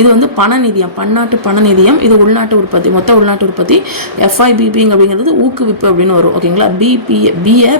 இது வந்து பண நிதியம், பன்னாட்டு பண நிதியம், இது உள்நாட்டு உற்பத்தி, மொத்த உள்நாட்டு உற்பத்தி. எஃப்ஐபிபிங் அப்படிங்கிறது ஊக்குவிப்பு அப்படின்னு வரும். ஓகேங்களா. பிஏ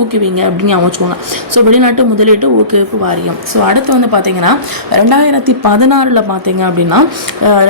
ஊக்குவிங்க அப்படின்னு வச்சுக்கோங்க. ஸோ வெளிநாட்டு முதலீட்டு ஊக்குவிப்பு வாரியம். ஸோ அடுத்து வந்து பார்த்தீங்கன்னா 2016 பார்த்தீங்க அப்படின்னா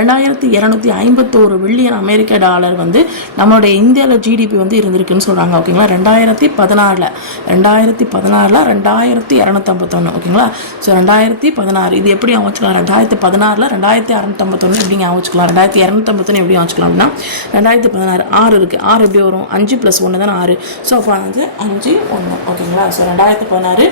2251 பில்லியன் அமெரிக்க டாலர் வந்து நம்மளுடைய இந்தியாவில் ஜிடிபி வந்து இருந்திருக்குன்னு சொல்கிறாங்க. ஓகேங்களா. 2016 2251. ஓகேங்களா. ஸோ 2016 இது எப்படி வச்சுக்கலாம், 2016 2251 எப்படி வச்சுக்கலாம், 2251 எப்படி வச்சுக்கலாம் அப்படின்னா 2016 6 இருக்குது. 6 எப்படி வரும், 5 + 1 தானே 6. ஸோ அப்போ வந்து 5, 1. ஓகேங்களா. So 2016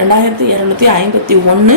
2251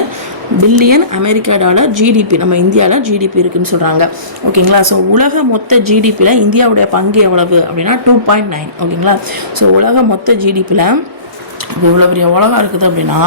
billion America dollar GDP நம்ம இந்தியாவில் ஜிடிபி இருக்குன்னு சொல்கிறாங்க. ஓகேங்களா. ஸோ உலக மொத்த ஜிடிபியில் இந்தியாவுடைய பங்கு எவ்வளவு அப்படின்னா 2.9. ஓகேங்களா. ஸோ உலக மொத்த ஜிடிபியில் இப்போ இவ்வளோ பெரிய உலகம் இருக்குது அப்படின்னா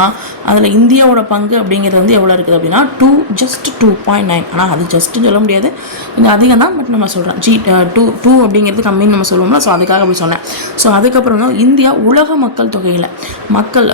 அதில் இந்தியாவோட பங்கு அப்படிங்கிறது வந்து எவ்வளோ இருக்குது அப்படின்னா ஜஸ்ட் 2.9. ஆனால் அது ஜஸ்ட்டு சொல்ல முடியாது, கொஞ்சம் அதிகம் தான். பட் நம்ம சொல்கிறோம் டூ அப்படிங்கிறது கம்மின்னு நம்ம சொல்லுவோம்ல. ஸோ அதுக்காக அப்படி சொன்னேன். ஸோ அதுக்கப்புறம் இந்தியா உலக மக்கள் தொகையில்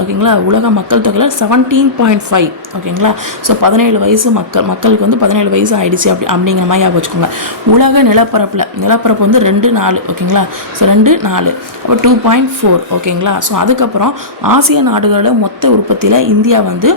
ஓகேங்களா, உலக மக்கள் தொகையில் 17.5 ஓகேங்களா. ஸோ 17 வயசு மக்களுக்கு வந்து 17 வயசு ஆயிடுச்சு அப்படிங்கிற மாதிரி ஞாபகம் வச்சுக்கோங்க. உலக நிலப்பரப்பு வந்து 2.4 ஓகேங்களா. ஸோ 2.4 அப்போ 2.4 ஓகேங்களா. ஸோ அதுக்கப்புறம் ஆசிய நாடுகளோட மொத்த உற்பத்தியில் இந்தியா வந்து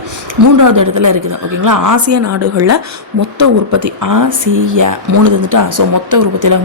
3வது இடத்துல இருக்குது ஓகேங்களா. ஆசிய நாடுகளில் மொத்த உற்பத்தி ஆசியா 3 வந்துட்டா. ஸோ மொத்த உற்பத்தியில்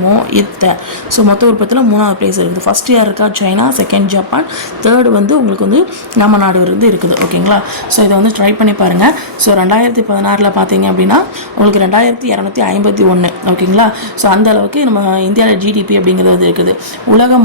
ஸோ மொத்த உற்பத்தியில் 3வது பிளேஸ் இருக்குது. ஃபர்ஸ்ட் யார் இருக்கா? சைனா, செகண்ட் ஜப்பான், தேர்டு வந்து உங்களுக்கு வந்து நம்ம நாடு வந்து இருக்குது ஓகேங்களா. ஸோ இதை வந்து ட்ரை பண்ணி பாருங்கள். ஸோ 2016 பார்த்தீங்க அப்படின்னா உங்களுக்கு 2251 ஓகேங்களா. ஸோ அந்த அளவுக்கு நம்ம இந்தியாவில் ஜிடிபி அப்படிங்கிறது வந்து இருக்குது. உலக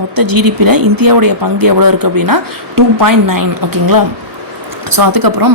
மொத்த ஜிடிபியில் இந்தியாவுடைய பங்கு எவ்வளோ இருக்குது அப்படின்னா 2.9 ஓகேங்களா. ஸோ அதுக்கப்புறம்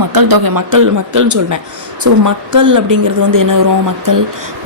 மக்கள்னு சொல்கிறேன். ஸோ மக்கள் அப்படிங்கிறது வந்து என்ன வரும்?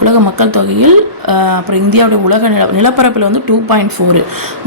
உலக மக்கள் தொகையில் அப்புறம் இந்தியாவுடைய உலக நிலப்பரப்பில் வந்து 2.4.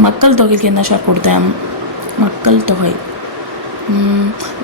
மக்கள் தொகைக்கு என்ன ஷார்ட் கொடுத்தேன்? மக்கள் தொகை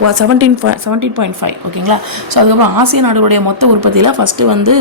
17.5 ஓகேங்களா. ஸோ அதுக்கப்புறம் ஆசிய நாடுகளுடைய மொத்த உற்பத்தியில் ஃபஸ்ட்டு வந்து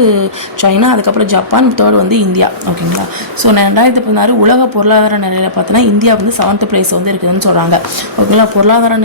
சைனா, அதுக்கப்புறம் ஜப்பான், தேர்ட் வந்து இந்தியா ஓகேங்களா. ஸோ 2016 உலக பொருளாதார நிலையில் பார்த்தீங்கன்னா இந்தியா வந்து 7th பிளேஸ் வந்து இருக்குதுன்னு சொல்கிறாங்க ஓகேங்களா. பொருளாதார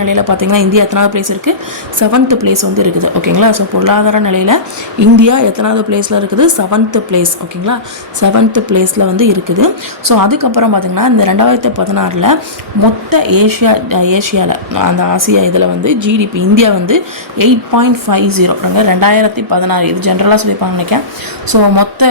நிலையில் பார்த்தீங்கன்னா இந்தியா எத்தனாவது பிளேஸ் இருக்குது? 7th பிளேஸ் வந்து இருக்குது ஓகேங்களா. ஸோ பொருளாதார நிலையில் இந்தியா எத்தனாவது பிளேஸில் இருக்குது? 7th பிளேஸ் ஓகேங்களா. 7th பிளேஸில் வந்து இருக்குது. ஸோ அதுக்கப்புறம் பார்த்தீங்கன்னா இந்த 2016 மொத்த ஏஷியாவில் அந்த ஆசியா இதில் வந்து ஜிடிபி இந்தியா வந்து 8.50 2016 இது ஜென்ரலாக சொல்லியிருப்பாங்க நினைக்கிறேன். ஸோ மொத்த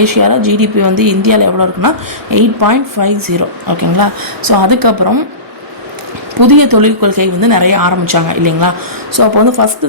ஏஷியாவில் ஜிடிபி வந்து இந்தியாவில் எவ்வளோ இருக்குன்னா 8.50 ஓகேங்களா. ஸோ அதுக்கப்புறம் புதிய தொழில் கொள்கை வந்து நிறைய ஆரம்பித்தாங்க இல்லைங்களா. ஸோ அப்போ வந்து ஃபஸ்ட்டு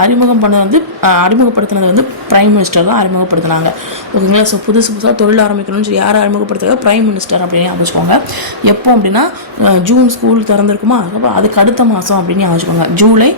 அறிமுகப்படுத்தினது வந்து பிரைம் மினிஸ்டர் தான் அறிமுகப்படுத்தினாங்க ஓகேங்களா. ஸோ புதுசாக தொழில் ஆரம்பிக்கணும்னு சொல்லி யாரை அறிமுகப்படுத்துறாங்க? பிரைம் மினிஸ்டர் அப்படின்னு ஞாபகம். எப்போ அப்படின்னா ஜூன் ஸ்கூல் திறந்திருக்குமா, அப்போ அதுக்கு அடுத்த மாதம் அப்படின்னு ஞாபகம். ஜூலை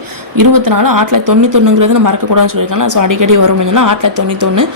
24 1991 மறக்கக்கூடாதுன்னு சொல்லியிருக்காங்க. ஸோ அடிக்கடி வரும் அப்படின்னா 1991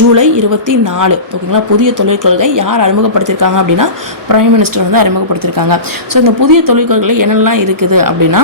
ஜூலை 24 ஓகேங்களா. புதிய தொழில் கொள்கை யார் அறிமுகப்படுத்தியிருக்காங்க அப்படின்னா பிரைம் மினிஸ்டர் வந்து அறிமுகப்படுத்தியிருக்காங்க. ஸோ இந்த புதிய தொழில் கொள்கை என்னெல்லாம் இருக்குது அப்படின்னா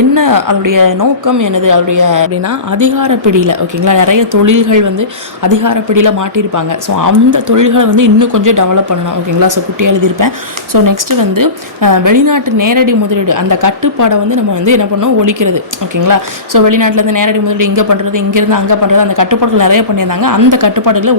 என்ன அதோடைய நோக்கம் என்னது அப்படின்னா அதிகார பிடியில் ஓகேங்களா. நிறைய தொழில்கள் வந்து அதிகார பிடியில் மாட்டியிருப்பாங்க. ஸோ அந்த தொழில்களை வந்து இன்னும் கொஞ்சம் டெவலப் பண்ணணும் ஓகேங்களா. ஸோ குட்டி எழுதியிருப்பேன். ஸோ நெக்ஸ்ட்டு வந்து வெளிநாட்டு நேரடி முதலீடு அந்த கட்டுப்பாடை வந்து நம்ம வந்து என்ன பண்ணோம்? ஒழிக்கிறது ஓகேங்களா. ஸோ வெளிநாட்டிலேருந்து நேரடி முதலீடு இங்கே பண்ணுறது, இங்கேருந்து அங்கே பண்ணுறது, அந்த கட்டுப்பாடுகள் நிறைய பண்ணியிருந்தாங்க. அந்த கட்டுப்பாடுகளை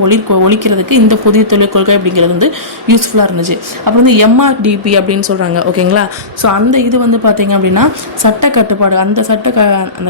ஒழிக்கிறதுக்கு இந்த புதிய தொழில் கொள்கை அப்படிங்கிறது வந்து யூஸ்ஃபுல்லாக இருந்துச்சு. அப்புறம் வந்து MRDP அப்படின்னு சொல்கிறாங்க ஓகேங்களா. ஸோ அந்த இது வந்து பார்த்தீங்க அப்படின்னா சட்ட கட்டுப்பாடு அந்த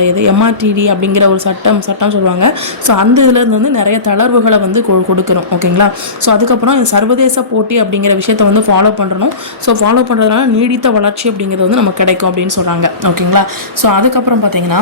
இது MRTD அப்படிங்கிற ஒரு சட்டம் சொல்லுவாங்க. ஸோ அந்த இதுலேருந்து வந்து நிறைய தளர்வுகளை வந்து கொடுக்கணும் ஓகேங்களா. ஸோ அதுக்கப்புறம் சர்வதேச போட்டி அப்படிங்கிற விஷயத்தை வந்து ஃபாலோ பண்ணுறணும். ஸோ ஃபாலோ பண்ணுறதுனால நீடித்த வளர்ச்சி அப்படிங்கிறது வந்து நமக்கு கிடைக்கும் அப்படின்னு சொல்கிறாங்க ஓகேங்களா. ஸோ அதுக்கப்புறம் பார்த்தீங்கன்னா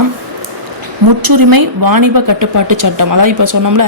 முற்றுரிமை வாணிப கட்டுப்பாட்டு சட்டம், அதாவது இப்போ சொன்னோம்ல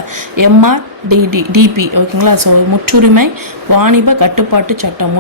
MRDP ஓகேங்களா. ஸோ முற்றுரிமை வாணிப கட்டுப்பாட்டு சட்டம்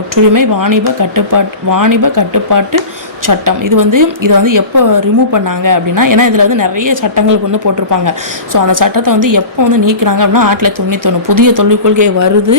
வாணிப கட்டுப்பாட்டு சட்டம் இதை வந்து எப்போ ரிமூவ் பண்ணாங்க அப்படின்னா, ஏன்னா இதில் வந்து நிறைய சட்டங்களுக்கு வந்து போட்டிருப்பாங்க. ஸோ அந்த சட்டத்தை வந்து எப்போ வந்து நீக்கினாங்க அப்படின்னா 1991 புதிய தொழில் கொள்கை வருது,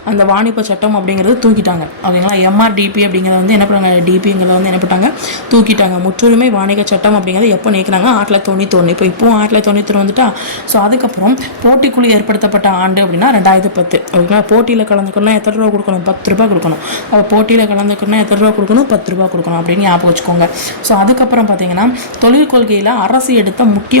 அந்த வாணிப சட்டம் அப்படிங்கிறது தூக்கிட்டாங்க ஓகேங்களா. MRDP அப்படிங்கிறத வந்து என்ன பண்ணாங்க? டிபிங்கிறத வந்து என்ன பண்ணிட்டாங்க? தூக்கிட்டாங்க. முற்றுரிமை வாணிக சட்டம் அப்படிங்கிறது எப்போ நீக்கினாங்க? 1991. இப்போவும் 1991 வந்துட்டா. ஸோ அதுக்கப்புறம் போட்டிக்குழு ஏற்படுத்தப்பட்ட ஆண்டு அப்படின்னா 2010 ஓகேங்களா. போட்டியில் கலந்துக்கணும்னா எத்தனை ரூபா கொடுக்கணும்? 10 ரூபா கொடுக்கணும். அப்போ போட்டியில் கலந்துக்கணும்னா எத்தனை ரூபா கொடுக்கணும்? 10 ரூபா கொடுக்கணும் அப்படின்னு ஞாபகம் வச்சுக்கோங்க. ஸோ அதுக்கப்புறம் பார்த்தீங்கன்னா தொழில் கொள்கையில் அரசு எடுத்த முக்கிய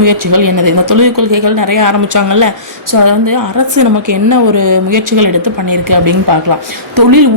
முயற்சிகள் என்னது? இந்த தொழில் கொள்கைகள் நிறைய ஆரம்பித்தாங்கல்ல. ஸோ அதை வந்து அரசு நமக்கு என்ன ஒரு முயற்சிகள் எடுத்து பண்ணியிருக்கு அப்படின்னு பார்க்கலாம். தொழில்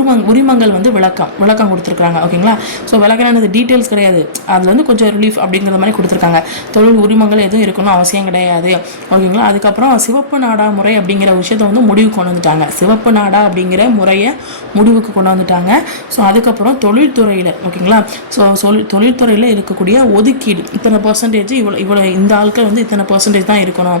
உரிமங்கள் வந்து விளக்கம் கொடுத்துருக்காங்க ஓகேங்களா. ஸோ விளக்கம் டீட்டெயில்ஸ் கிடையாது, அதில் வந்து கொஞ்சம் ரிலீஃப் அப்படிங்கிற மாதிரி கொடுத்துருக்காங்க. தொழில் உரிமங்கள் எதுவும் இருக்கணும் அவசியம் கிடையாது ஓகேங்களா. அதுக்கப்புறம் சிவப்பு நாடா முறை அப்படிங்கிற விஷயத்தை வந்து முடிவுக்கு கொண்டு வந்துட்டாங்க. சிவப்பு நாடா அப்படிங்கிற முறையை முடிவுக்கு கொண்டு வந்துட்டாங்க. ஸோ அதுக்கப்புறம் தொழில்துறையில் ஓகேங்களா. ஸோ தொழில்துறையில் இருக்கக்கூடிய ஒதுக்கீடு இத்தனை பர்சன்டேஜ் இவ்வளோ இந்த ஆட்கள் வந்து இத்தனை பர்சன்டேஜ் தான் இருக்கணும்,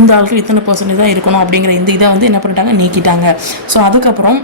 இந்த ஆட்கள் இத்தனை பர்சன்டேஜ் தான் இருக்கணும் அப்படிங்கிற இந்த இதை வந்து என்ன பண்ணிட்டாங்க? நீக்கிட்டாங்க. ஸோ அதுக்கப்புறம்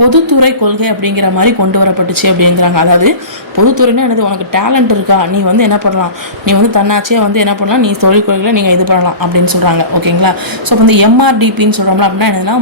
பொதுத்துறை கொள்கை அப்படிங்கிற மாதிரி கொண்டு வரப்பட்டுச்சு அப்படிங்கிறாங்க. அதாவது பொதுத்துறைன்னா என்னது, உனக்கு டேலண்ட் இருக்கா, நீ வந்து என்ன பண்ணலாம், நீ வந்து தன்னாச்சியாக வந்து என்ன பண்ணலாம், நீ தொழில் கொள்கையில் நீங்கள் இது பண்ணலாம் அப்படின்னு சொல்கிறாங்க. ஓகேங்களா. ஸோ இப்போ வந்து எம்ஆர்டிபின்னு சொல்கிறோம்ல அப்படின்னா என்னதுன்னா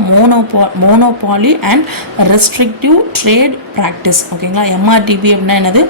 monopoly and restrictive trade practice. ஓகேங்களா. எம்ஆர்டிபி அப்படின்னா என்னது,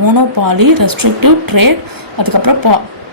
மோனோபாலி ரெஸ்ட்ரிக்டிவ் ட்ரேட் அதுக்கப்புறம்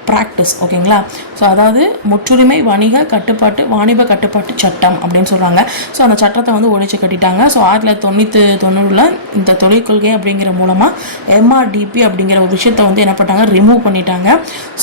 ப்ராக்டிஸ். ஓகேங்களா. ஸோ அதாவது முற்றுரிமை வாணிப கட்டுப்பாட்டு சட்டம் அப்படின்னு சொல்கிறாங்க. ஸோ அந்த சட்டத்தை வந்து ஒழிச்சு கட்டிட்டாங்க. ஸோ 1990 இந்த தொழில் கொள்கை அப்படிங்கிற மூலமாக எம்ஆர்டிபி அப்படிங்கிற ஒரு விஷயத்தை வந்து என்ன பண்ணாங்க, ரிமூவ் பண்ணிட்டாங்க.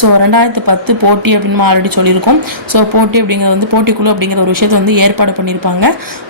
ஸோ 2010 போட்டி அப்படின்னு ஆல்ரெடி சொல்லியிருக்கோம். ஸோ போட்டி அப்படிங்கிற வந்து போட்டிக்குழு அப்படிங்கிற ஒரு விஷயத்தை வந்து ஏற்பாடு பண்ணியிருப்பாங்க.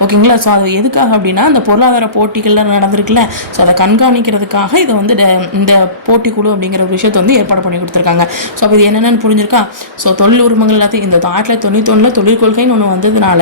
ஓகேங்களா. ஸோ அது எதுக்காக அப்படின்னா இந்த பொருளாதார போட்டிகள்லாம் நடந்திருக்குல்ல, ஸோ அதை கண்காணிக்கிறதுக்காக இதை வந்து இந்த போட்டிக்குழு அப்படிங்கிற ஒரு விஷயத்தை வந்து ஏற்பாடு பண்ணி கொடுத்துருக்காங்க. ஸோ இது என்னென்னு புரிஞ்சிருக்கா. ஸோ தொழில் உரிமங்கள் எல்லாத்தையும் இந்த 1991 தொழில் கொள்கைன்னு ஒன்று வந்ததுனால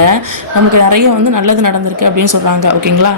நமக்கு நிறைய வந்து நல்லது நடந்திருக்கு அப்படின்னு சொல்கிறாங்க. ஓகேங்களா.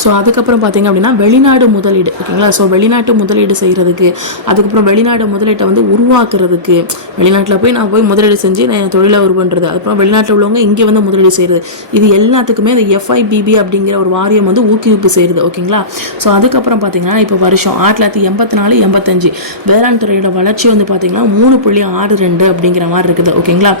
ஸோ அதுக்கப்புறம் பார்த்திங்க அப்படின்னா வெளிநாடு முதலீடு. ஓகேங்களா. ஸோ வெளிநாட்டு முதலீடு செய்கிறதுக்கு, அதுக்கப்புறம் வெளிநாடு முதலீட்டை வந்து உருவாக்குறதுக்கு, வெளிநாட்டில் போய் நான் முதலீடு செஞ்சு நான் தொழிலை உருவாக்குறது, அதுக்கப்புறம் வெளிநாட்டில் உள்ளவங்க இங்கே வந்து முதலீடு செய்கிறது, இது எல்லாத்துக்குமே அந்த FIBB அப்படிங்கிற ஒரு வாரியம் வந்து ஊக்குவிப்பு செய்கிறது. ஓகேங்களா. ஸோ அதுக்கப்புறம் பார்த்திங்கன்னா இப்போ வருஷம் 1984-85 வேளாண் துறையோட வளர்ச்சி வந்து பார்த்திங்கன்னா 3.62 அப்படிங்கிற மாதிரி இருக்குது. ஓகேங்களா.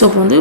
ஸோ இப்போ வந்து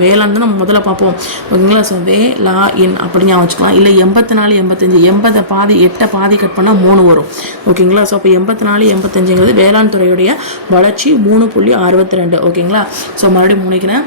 வேளாண் தான் நம்ம முதல்ல பார்ப்போம். ஓகேங்களா. ஸோ வேளாண் அப்படின்னு வச்சுக்கலாம். இல்லை 84-85 80 பாதி 8 பாதி கட் பண்ணால் 3 வரும். ஓகேங்களா. ஸோ அப்போ 84-85ங்கிறது வேளாண் துறையுடைய வளர்ச்சி 3.62. ஓகேங்களா. ஸோ மறுபடியும் முனைக்கிறேன்,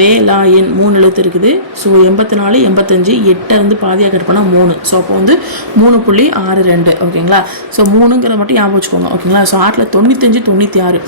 வேளாண் 3 எழுத்து இருக்குது. ஸோ 84-85 8 வந்து பாதியாக கட் பண்ணால் 3. ஸோ அப்போ வந்து 3.62. ஓகேங்களா. ஸோ 3ங்கிறத மட்டும் ஞாபகம் வச்சுக்கோங்க. ஓகேங்களா. ஸோ 1995-96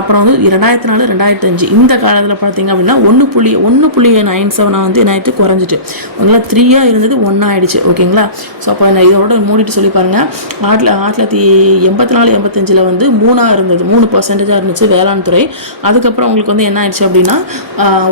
அப்புறம் வந்து 2004-2005 இந்த காலத்தில் பார்த்தீங்க அப்படின்னா 1.97 வந்து என்ன ஆகிட்டு குறைஞ்சிட்டு, ஓகேங்களா. 3 இருந்தது 1 ஆகிடுச்சு. ஓகேங்களா. ஸோ அப்போ நான் இதோட மூடிட்டு சொல்லி பாருங்கள். 1984-85 வந்து 3 இருந்தது, 3% இருந்துச்சு வேளாண் துறை. அதுக்கப்புறம் உங்களுக்கு வந்து என்ன ஆயிடுச்சு அப்படின்னா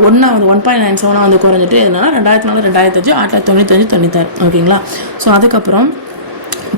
1.97 வந்து குறைஞ்சிட்டு, என்னன்னா 2004-2005 1995-96. ஓகேங்களா. ஸோ அதுக்கப்புறம்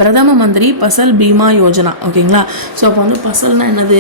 பிரதம மந்திரி பசல் பீமா யோஜனா. ஓகேங்களா. ஸோ அப்போ வந்து பசல்னா என்னது,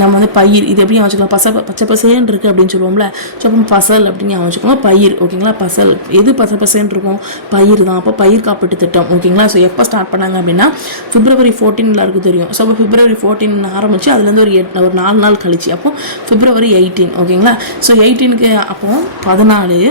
நம்ம வந்து பயிர், இது எப்படி வச்சுக்கலாம், பச்சை பசேன்னு இருக்குது அப்படின்னு சொல்லுவோம்ல. ஸோ அப்போ பசல் அப்படின்னு வச்சுக்கோங்க, பயிர். ஓகேங்களா. பசல் எது பச்சை பசேன்னு இருக்கும், பயிர் தான். அப்போ பயிர் காப்பீட்டு திட்டம். ஓகேங்களா. ஸோ எப்போ ஸ்டார்ட் பண்ணாங்க அப்படின்னா February 14 எல்லாருக்கும் தெரியும். ஸோ அப்போ February 14 ஆரம்பிச்சு அதுலேருந்து ஒரு 4 நாள் கழிச்சு அப்போ February 18. ஓகேங்களா. ஸோ 18க்கு அப்போ 16வது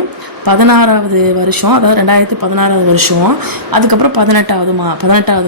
வருஷம், அதாவது 2016வது வருஷம். அதுக்கப்புறம் 18வது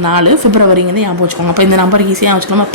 நாள் பிப்ரவரிங்கிறது ஞாபகம் வச்சுக்கோங்க. அப்போ இந்த நம்பர் ஈஸியாக வச்சுக்கலாமா.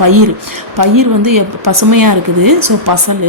பயிர் வந்து பசுமையாக இருக்குது. ஸோ பசல்.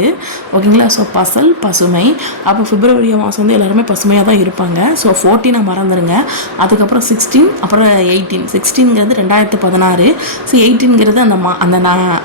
ஓகேங்களா. ஸோ பசல் பசுமை. அப்போ February மாதம் வந்து எல்லாருமே பசுமையாக தான் இருப்பாங்க. ஸோ 14 மறந்துடுங்க. அதுக்கப்புறம் 16, அப்புறம் 18. 16ங்கிறது 2016. ஸோ 18ங்கிறது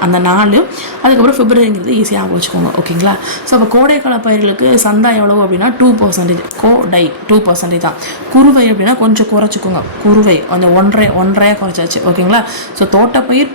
அந்த நாள். அதுக்கப்புறம் Februaryங்கிறது ஈஸியாக ஞாபகம் வச்சுக்கோங்க. ஓகேங்களா. ஸோ அப்போ கோடைக்கால பயிர்களுக்கு சந்தா எவ்வளவு அப்படின்னா 2%. கோடை 2% தான். குறுவை அப்படின்னா கொஞ்சம் குறைச்சிக்கோங்க. குறுவை கொஞ்சம் 1.5 குறைச்சாச்சு. ஓகேங்களா. ஸோ தோட்டப்பயிர்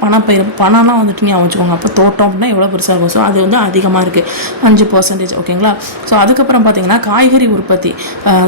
பணம்னா வந்துட்டு நீ வச்சுக்கோங்க. அப்போ தோட்டம் அப்படின்னா எவ்வளோ பெருசாக இருக்கும். ஸோ அது வந்து அதிகமாக இருக்குது, 5%. ஓகேங்களா. ஸோ அதுக்கப்புறம் பார்த்தீங்கன்னா காய்கறி உற்பத்தி.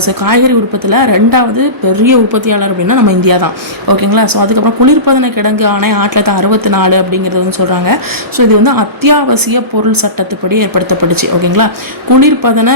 ஸோ காய்கறி உற்பத்தியில் 2வது பெரிய உற்பத்தியாளர் அப்படின்னா நம்ம இந்தியா தான். ஓகேங்களா. ஸோ அதுக்கப்புறம் குளிர்பதன கிடங்கு ஆணை 1964 அப்படிங்கிறது வந்து சொல்கிறாங்க. ஸோ இது வந்து அத்தியாவசிய பொருள் சட்டத்துப்படி ஏற்படுத்தப்பட்டுச்சு. ஓகேங்களா. குளிர்பதன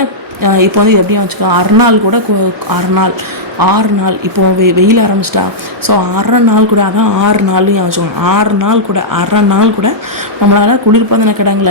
இப்போ வந்து எப்படியும் வச்சுக்கோ, 6 நாள் இப்போ வெயில் ஆரம்பிச்சிட்டா. ஸோ 6 நாள் கூட, அதான் 6 நாள்லையும் வச்சுக்கோங்க. 6 நாள் கூட, அரை நாள் கூட நம்மளால் குளிர்பதன கிடங்குல,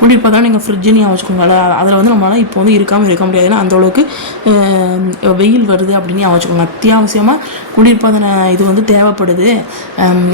குளிர்பதனம் நீங்கள் ஃப்ரிட்ஜுன்னு வச்சுக்கோங்க. அதில் வந்து நம்மளால் இப்போ வந்து இருக்க முடியாது. ஏன்னா அந்தளவுக்கு வெயில் வருது அப்படின்னு வச்சுக்கோங்க. அத்தியாவசியமாக குளிர்பதன இது வந்து தேவைப்படுது.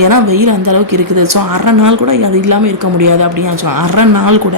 ஏன்னா வெயில் அந்தளவுக்கு இருக்குது. ஸோ அரை நாள் கூட அது இல்லாமல் இருக்க முடியாது அப்படின்னு வச்சுக்கோங்க. அரை நாள் கூட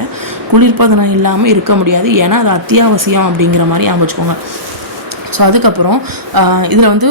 குளிர்பதனம் இல்லாமல் இருக்க முடியாது. ஏன்னா அது அத்தியாவசியம் அப்படிங்கிற மாதிரி வச்சுக்கோங்க. ஸோ அதுக்கப்புறம் இதில் வந்து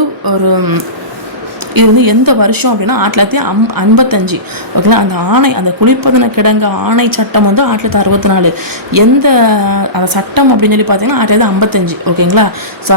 இது வந்து எந்த வருஷம் அப்படின்னா 1955. ஓகேங்களா. அந்த குளிர்பதன கிடங்கு ஆணை சட்டம் வந்து 1964. அந்த சட்டம் அப்படின்னு சொல்லி பார்த்தீங்கன்னா 1955. ஓகேங்களா. ஸோ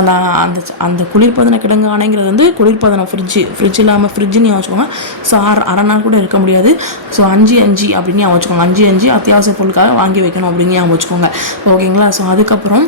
அந்த குளிர்பதன கிடங்கு ஆணைங்கிறது வந்து குளிர்பதனம் ஃப்ரிட்ஜ் இல்லாமல் ஃப்ரிட்ஜுன்னு வச்சுக்கோங்க. ஸோ அரை நாள் கூட இருக்க முடியாது. ஸோ 5 அப்படின்னு வச்சுக்கோங்க. 5 அத்தியாவசிய பொருளுக்காக வாங்கி வைக்கணும் அப்படின்னு வச்சுக்கோங்க. ஓகேங்களா. ஸோ அதுக்கப்புறம்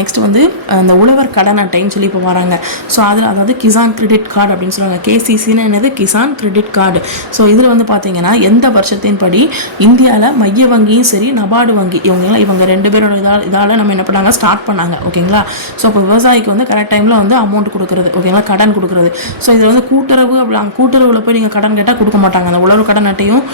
நெக்ஸ்ட் வந்து அந்த உழவர் கடன் அட்டைன்னு சொல்லி இப்போ வராங்க. ஸோ அதில் அதாவது கிசான் கிரெடிட் கார்டு அப்படின்னு சொல்லுவாங்க. கேசிசின்னு என்னது கிசான் கிரெடிட் கார்டு. ஸோ இதில் வந்து பார்த்தீங்கன்னா எந்த வருஷத்தின் படி இந்தியாவில் மைய வங்கியும் சரி நபார்டு வங்கி இவங்க 2 பேரோட இதால் நம்ம என்ன பண்ணாங்க ஸ்டார்ட் பண்ணாங்க. ஓகேங்களா. ஸோ அப்போ விவசாயிக்கு வந்து கரெக்ட் டைமில் வந்து அமௌண்ட் கொடுக்குறது. ஓகேங்களா. கடன் கொடுக்குறது. ஸோ இதில் வந்து கூட்டுறவில் போய் நீங்கள் கடன் கேட்டால் கொடுக்க மாட்டாங்க. அந்த உழவு கடன் அட்டையும்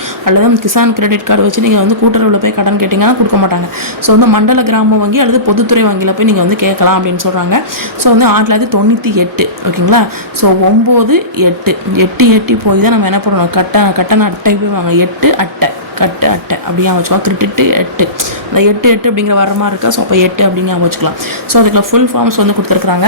அல்லது கிசான் கிரெடிட் கார்டு வச்சு நீங்கள் வந்து கூட்டுறவில் போய் கடன் கேட்டிங்கன்னா கொடுக்க மாட்டாங்க. ஸோ வந்து மண்டல கிராம வங்கி அல்லது பொதுத்துறை வங்கியில் போய் நீங்கள் வந்து கேட்கலாம் அப்படின்னு சொல்கிறாங்க. ஸோ வந்து 1998. ஓகேங்களா. ஸோ 9-8 போய் தான் நம்ம என்ன பண்ணணும், கட்டண அட்டை போய் வாங்க. 8 அட்டை கட்டு அட்டை அப்படியே வச்சுக்கலாம். கிரெடிட்டு 8 அந்த 8 அப்படிங்கிற வர மாதிரி இருக்கா. ஸோ அப்போ 8 அப்படிங்க வச்சுக்கலாம். ஸோ அதுக்குள்ள ஃபுல் ஃபார்ம்ஸ் வந்து கொடுத்துருக்குறாங்க.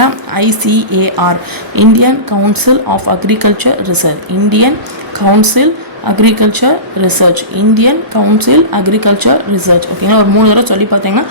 ICAR, Indian council of agriculture research. Indian council agriculture research. Indian council agriculture research. ஓகேங்களா. ஒரு 3 தடவை சொல்லி பார்த்தீங்கன்னா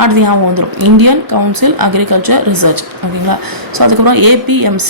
அடுத்து ஞாபகம் வந்துடும். Indian council agriculture research. ஓகேங்களா. ஸோ அதுக்கப்புறம் APMC,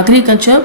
agriculture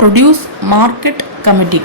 produce market committee.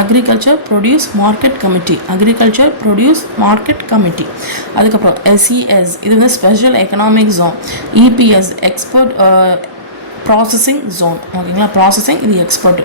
Agriculture produce market committee. Agriculture produce market committee. அதுக்கப்புறம் SEZ, இது வந்து special economic zone. EPS, export processing zone. ஓகேங்களா. ப்ராசஸிங் இது எக்ஸ்பர்ட்.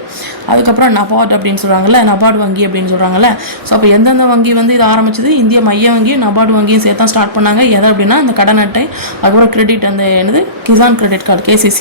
அதுக்கப்புறம் நபார்டு அப்படின்னு சொல்கிறாங்கல்ல, நபார்டு வங்கி அப்படின்னு சொல்கிறாங்கல்ல. ஸோ அப்போ எந்தெந்த வங்கி வந்து இது ஆரம்பிச்சது, இந்திய மைய வங்கியும் நபார்டு வங்கியும் சேர்த்தா ஸ்டார்ட் பண்ணாங்க. எதை அப்படின்னா இந்த கடன் அட்டை, அதுக்கப்புறம் கிரெடிட், அந்த என்னது கிசான் கிரெடிட் கார்டு KCC.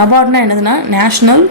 நபார்டுனா என்னதுன்னா national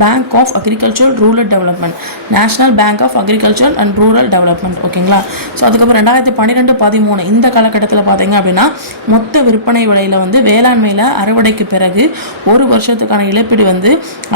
bank of agriculture rural development. National bank of agriculture and rural development. ஓகேங்களா. ஸோ அதுக்கப்புறம் 2012-13 இந்த காலகட்டத்தில் பார்த்தீங்க அப்படின்னா மொத்த விற்பனை விலையில் வந்து வேளாண்மையில் அறுவடைக்கு பிறகு ஒரு வருஷத்துக்கான இழப்பீடு வந்து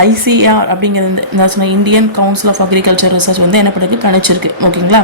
ICAR அப்படிங்கிறது இந்த Indian council of agriculture research வந்து என்ன பண்ணுறது கணிச்சிருக்கு. ஓகேங்களா.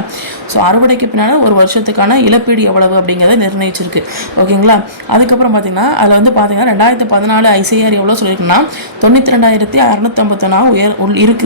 ஸோ அறுவடைக்கு பின்னால் ஒரு வருஷத்துக்கான இழப்பீடு எவ்வளவு அப்படிங்கிறத நிர்ணயிச்சிருக்கு. ஓகேங்களா. அதுக்கப்புறம் பார்த்தீங்கன்னா அதில் வந்து பார்த்தீங்கன்னா 2014 ICAR எவ்வளோ சொல்லியிருக்குன்னா 92,651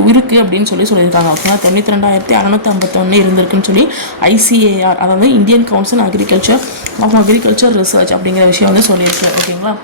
இருக்கு அப்படின்னு சொல்லியிருக்காங்க. ஓகேங்களா. 92,651 இருந்திருக்குன்னு சொல்லி ICAR, அதாவது Indian council agriculture of agriculture research அப்படிங்கிற விஷயம் வந்து சொல்லியிருக்கு. ஓகேங்களா.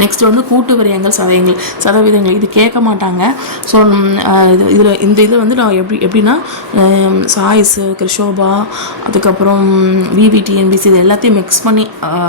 நெக்ஸ்ட் வந்து கூட்டு விரயங்கள் சதவீதங்கள் இது கேட்க மாட்டாங்க. ஸோ இதில் வந்து நான் எப்படின்னா சாய்ஸ், கிருஷோபா, அதுக்கப்புறம் VVTNBC இது எல்லாத்தையும் மிக்ஸ் பண்ணி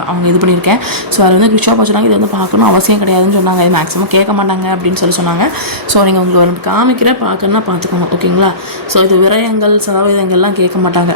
அவங்க இது பண்ணியிருக்கேன். ஸோ அதில் வந்து கிருஷோபா சொன்னாங்க இது வந்து பார்க்கணும் அவசியம் கிடையாதுன்னு சொன்னாங்க. இது மேக்ஸிமம் கேட்க மாட்டாங்க அப்படின்னு சொன்னாங்க. ஸோ நீங்கள் உங்களுக்கு காமிக்கிற பார்க்கணுன்னா பார்த்துக்கோங்க. ஓகேங்களா. ஸோ இது விரயங்கள் சதவீதங்கள்லாம் கேட்க மாட்டாங்க.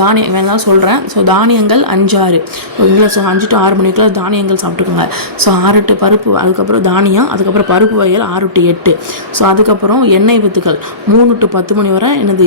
தானியம் வேணாலும் சொல்கிறேன். ஸோ தானியங்கள் 5-6. ஓகேங்களா. ஸோ 5 to 6 மணிக்குள்ள தானியங்கள் சாப்பிட்டுக்கோங்க. ஸோ 6 பருப்பு, அதுக்கப்புறம் தானியம், அதுக்கப்புறம் பருப்பு வகைகள் 6 to 8. ஸோ அதுக்கப்புறம் எண்ணெய் வித்துக்கள் 3 to 10 மணி வரை என்னது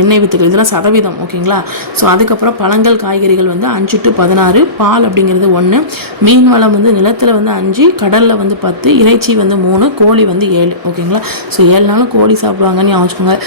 எண்ணெய் வித்துக்கள் இதெல்லாம் சதவீதம். ஓகேங்களா. ஸோ அதுக்கப்புறம் பழங்கள் காய்கறிகள் வந்து 5 to 16. பால் அப்படிங்கிறது 1. மீன் வளம் வந்து நிலத்தில் வந்து 5, கடலில் வந்து 10, இறைச்சி வந்து 3, கோழி வந்து 7. ஓகேங்களா. ஸோ 7 நாளும் கோழி சாப்பிடுவாங்கன்னு யோசிச்சுக்கோங்க.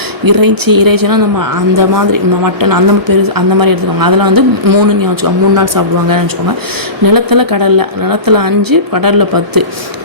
இறைச்சினா நம்ம அந்த மாதிரி மட்டன் அந்த மாதிரி எடுத்துக்கோங்க. அதில் வந்து 3ன்னு யோசிச்சுக்கோங்க. 3 நாள் சாப்பிடுவாங்கன்னு வச்சுக்கோங்க. நிலத்தில் 5, கடலில் 10.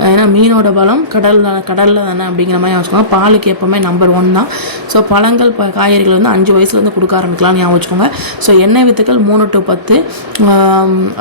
ஏன்னா மீனோட பலம் கடலில் தானே அப்படிங்கிற மாதிரி வச்சுக்கோங்க. பாலுக்கு எப்போவுமே நம்பர் 1 தான். ஸோ பழங்கள் காய்கறிகள் வந்து 5 வயசுலேருந்து கொடுக்க ஆரம்பிக்கலாம்னு ஞாபகம் வச்சுக்கோங்க. ஸோ எண்ணெய் வித்துக்கள் 3 to 10,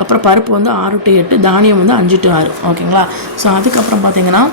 அப்புறம் பருப்பு வந்து 6 to 8, தானியம் வந்து 5 to 6. ஓகேங்களா. ஸோ அதுக்கப்புறம் பார்த்தீங்கன்னா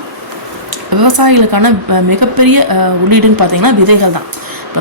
விவசாயிகளுக்கான மிகப்பெரிய உள்ளீடுன்னு பார்த்தீங்கன்னா விதைகள் தான். இப்போ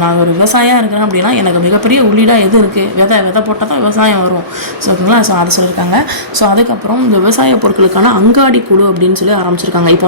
நான் ஒரு விவசாயியாக இருக்கிறேன் அப்படின்னா எனக்கு மிகப்பெரிய உள்ளீடாக எது இருக்குது, விதை போட்டால் தான் விவசாயம் வரும். ஸோ ஓகேங்களா. ஸோ அதை சொல்லியிருக்காங்க. ஸோ அதுக்கப்புறம் இந்த விவசாய பொருட்களுக்கான அங்காடி குழு அப்படின்னு சொல்லி ஆரம்பிச்சிருக்காங்க. இப்போ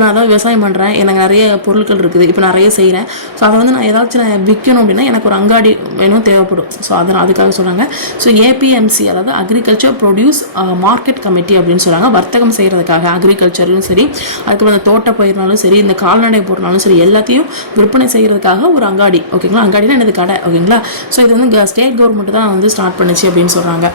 நான் அதாவது விவசாயம் பண்ணுறேன், எனக்கு நிறைய பொருட்கள் இருக்குது, இப்போ நிறைய செய்கிறேன். ஸோ அதை வந்து நான் ஏதாச்சும் விற்கணும் அப்படின்னா எனக்கு ஒரு அங்காடி வேணும் தேவைப்படும். ஸோ அதுக்காக சொல்கிறாங்க. ஸோ APMC, அதாவது அக்ரிகல்ச்சர் ப்ரொடியூஸ் மார்க்கெட் கமிட்டி அப்படின்னு சொல்கிறாங்க. வர்த்தகம் செய்கிறதுக்காக அக்ரிகல்ச்சரும் சரி, அதுக்கப்புறம் இந்த தோட்ட பயிர்னாலும் சரி, இந்த கால்நடை பொருட்னாலும் சரி எல்லாத்தையும் விற்பனை செய்கிறதுக்காக ஒரு அங்காடி. ஓகேங்களா. அங்காடினா என்னது கடை. ஓகேங்களா. ஸோ இது வந்து ஸ்டேட் கவர்மெண்ட் தான் வந்து ஸ்டார்ட் பண்ணுச்சு அப்படின்னு சொல்கிறாங்க.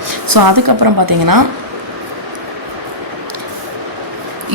ஸோ அதுக்கப்புறம் பார்த்தீங்கன்னா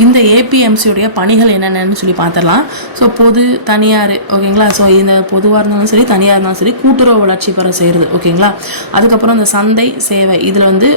இந்த APMCயுடைய பணிகள் என்னென்னு சொல்லி பார்த்துடலாம். ஸோ பொது, தனியார். ஓகேங்களா. ஸோ இந்த பொதுவாக இருந்தாலும் சரி, தனியாக இருந்தாலும் சரி, கூட்டுறவு வளர்ச்சி பெற செய்கிறது. ஓகேங்களா. அதுக்கப்புறம் இந்த சந்தை சேவை, இதில் வந்து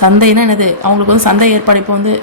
சந்தைன்னா என்னது, அவங்களுக்கு வந்து சந்தை ஏற்பாடு.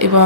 இப்போ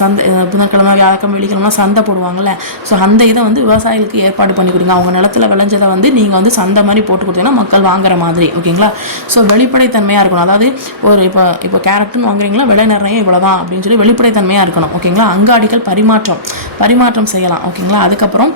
சந்தை புதன்கிழமை, வியாழக்கிழமை, வெள்ளிக்கிழமை சந்தை போடுவாங்கள்ல. ஸோ அந்த இதை வந்து விவசாயிகளுக்கு ஏற்பாடு பண்ணி கொடுங்க. அவங்க நிலத்தில் விளைஞ்சதை வந்து நீங்கள் வந்து சந்தை மாதிரி போட்டு கொடுத்தீங்கன்னா மக்கள் வாங்குற மாதிரி. ஓகேங்களா. ஸோ வெளிப்படைத்தன்மையாக இருக்கணும். அதாவது ஒரு இப்போ கேரட்டுன்னு வாங்குறீங்களா, விலை நிர்ணயம் இவ்வளோ தான் அப்படின்னு சொல்லி வெளிப்படைத்தன்மையாக இருக்கணும். ஓகேங்களா, அங்காடிகள் பரிமாற்றம் செய்யலாம். ஓகேங்களா, அதுக்கப்புறம்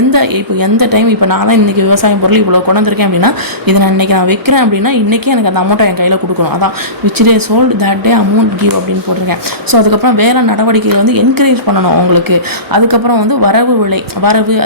எந்த டைம் இப்போ நான் தான் இன்றைக்கி விவசாயம் பொருள் இவ்வளோ கொண்டு வந்திருக்கேன் அப்படின்னா இதை நான் இன்றைக்கி நான் வைக்கிறேன் அப்படின்னா இன்றைக்கி எனக்கு அந்த அமௌண்ட்டை என் கையில் கொடுக்கணும். அதான் which day sold that day amount give அப்படின்னு போட்டிருக்கேன். ஸோ அதுக்கப்புறம் வேலை நடவடிக்கைகள் வந்து என்கரேஜ் பண்ணணும் உங்களுக்கு. அதுக்கப்புறம் வந்து வரவு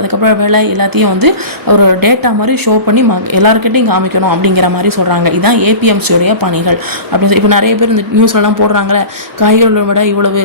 அதுக்கப்புறம் விலை எல்லாத்தையும் வந்து ஒரு டேட்டா மாதிரி ஷோ பண்ணி எல்லாருக்கிட்டையும் காமிக்கணும் அப்படிங்கிற மாதிரி சொல்கிறாங்க. இதுதான் ஏபிஎம்சியோடைய பணிகள் அப்படின்னு சொல்லி இப்போ நிறைய பேர் இந்த நியூஸ்லலாம் போடுறாங்களே, காய்கறிகளை விட இவ்வளவு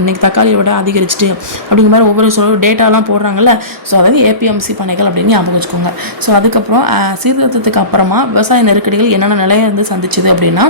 இன்னைக்கு தக்காளியை விட அதிகரிச்சுட்டு அப்படிங்கிற மாதிரி ஒவ்வொரு டேட்டாலாம் போடுறாங்கல்ல. ஸோ அதாவது ஏபிஎம்சி பணிகள் அப்படின்னு ஞாபகம் வச்சுக்கோங்க. ஸோ அதுக்கப்புறம் சீர்திருத்தத்துக்கு அப்புறமா விவசாய நெருக்கடிகள் என்னென்ன நிலையை வந்து சந்திச்சுது அப்படின்னா,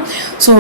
ஸோ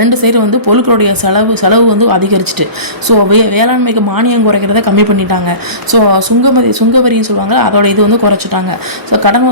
ரெண்டு சைடு வந்து பொருட்களுடைய செலவு வந்து அதிகரிச்சுட்டு, ஸோ வேளாண்மைக்கு மானியம் குறைக்கிறத கம்மி பண்ணிட்டாங்க. ஸோ சுங்கவரின்னு சொல்லுவாங்க, அதோட இது வந்து குறைச்சிட்டாங்க. ஸோ கடன்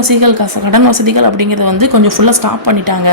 வசதிகள் அப்படிங்கிறத வந்து கொஞ்சம் ஃபுல்லாக ஸ்டாப் பண்ணிட்டாங்க.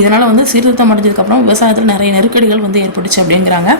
இதனால் வந்து சீர்திருத்தம் அடைஞ்சதுக்கப்புறம் விவசாயத்தில் நிறைய நெருக்கடிகள் வந்து ஏற்பட்டுச்சு அப்படிங்கிறாங்க.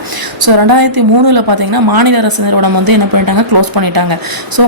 ஸோ 2003 பார்த்தீங்கன்னா மாநில அரசு நிறுவனம் வந்து என்ன பண்ணிட்டாங்க, க்ளோஸ் பண்ணிட்டாங்க. ஸோ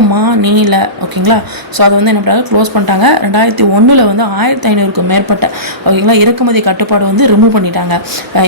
ஓகேங்களா, ஸோ அதை வந்து என்ன பண்ணாங்க, க்ளோஸ் பண்ணிட்டாங்க. 2001 வந்து 1500க்கும் மேற்பட்ட ஓகேங்களா இறக்குமதி கட்டுப்பாடு வந்து ரிமூவ் பண்ணிட்டாங்க.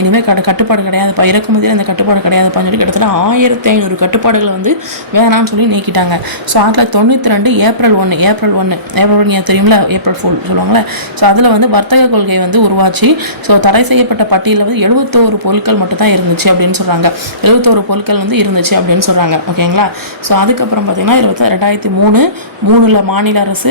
இனிமேல் கட்டுப்பாடு கிடையாதுப்பா, இறக்குமதியில் அந்த கட்டுப்பாடு கிடையாதுப்பான்னு சொல்லி கிட்டத்தட்ட 1500 கட்டுப்பாடுகளை வந்து வேணாம்னு சொல்லி நீக்கிட்டாங்க. ஸோ 1992 ஏப்ரல் 1 தெரியுங்களா, ஏப்ரல் ஃபுல் சொல்லுவாங்களே. ஸோ அதில் வந்து வர்த்தக கொள்கை வந்து உருவாச்சு. ஸோ தடை செய்யப்பட்ட பட்டியலில் வந்து 71 பொருட்கள் மட்டும் தான் இருந்துச்சு அப்படின்னு சொல்கிறாங்க. 71 பொருட்கள் வந்து இருந்துச்சு அப்படின்னு சொல்கிறாங்க. ஓகேங்களா, ஸோ அதுக்கப்புறம் பார்த்தீங்கன்னா 2003 மாநில அரசு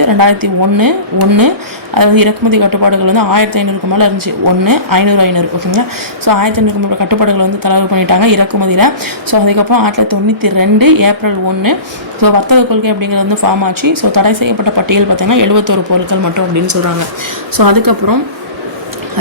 2001 அது வந்து இறக்குமதி கட்டுப்பாடுகள் வந்து 1500க்கு மேலே இருந்துச்சு. 500 ஓகேங்களா. ஸோ 1500க்கு மேலே கட்டுப்பாடுகள் வந்து தளர்வு பண்ணிட்டாங்க இறக்குமதியில். ஸோ அதுக்கப்புறம் 1992 ஏப்ரல் 1 ஸோ வர்த்தக கொள்கை அப்படிங்கிறது வந்து ஃபார்ம் ஆச்சு. ஸோ தடை செய்யப்பட்ட பட்டியல் பார்த்தீங்கன்னா 71 பொருட்கள் மட்டும் அப்படின்னு சொல்கிறாங்க. ஸோ அதுக்கப்புறம்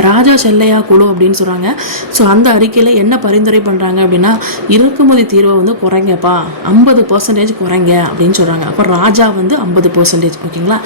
ராஜா செல்லையா குழு அப்படின்னு சொல்கிறாங்க. ஸோ அந்த அறிக்கையில் என்ன பரிந்துரை பண்ணுறாங்க அப்படின்னா, இறக்குமதி தீர்வை வந்து குறைங்கப்பா, 50% குறைங்க அப்படின்னு சொல்கிறாங்க. அப்போ ராஜா வந்து 50%, ஓகேங்களா,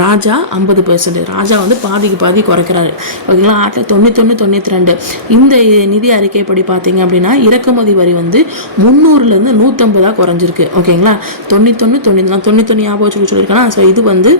ராஜா 50%, ராஜா வந்து பாதி குறைக்கிறாரு. ஓகேங்களா, 1991-92 இந்த நிதி அறிக்கைப்படி பார்த்தீங்க அப்படின்னா இறக்குமதி வரி வந்து 300லேருந்து 150 குறைஞ்சிருக்கு. ஓகேங்களா, 91 ஞாபகம் வச்சு சொல்லியிருக்கேன்னா, ஸோ இது வந்து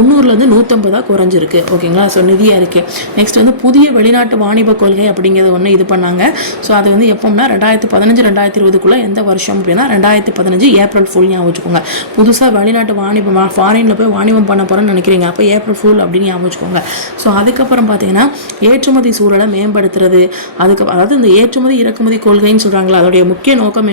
300லேருந்து 150 குறைஞ்சிருக்கு. ஓகேங்களா, ஸோ நிதி அறிக்கை. நெக்ஸ்ட் வந்து புதிய வெளிநாட்டு வாணிப கொள்கை அப்படிங்கிறது ஒன்று இது பண்ணாங்க. ஸோ அது வந்து எப்போம்னா 2015-2020 எந்த வருஷம் அப்படின்னா 2015 ஏப்ரல் ஃபுல் ஞாபகம் வச்சுக்கோங்க. புதுசாக வெளிநாட்டு வாணிபம் ஃபாரினில் போய் வாணிபம் பண்ண போகிறேன்னு நினைக்கிறீங்க, அப்போ ஏப்ரல் ஃபுல் அப்படின்னு ஞாபகம் வச்சுக்கோங்க. ஸோ அதுக்கப்புறம் பார்த்தீங்கன்னா ஏற்றுமதி சூழலை மேம்படுத்துறது. அதாவது இந்த ஏற்றுமதி இறக்குமதி கொள்கைன்னு சொல்கிறாங்களா, அதோடைய முக்கிய நோக்கம்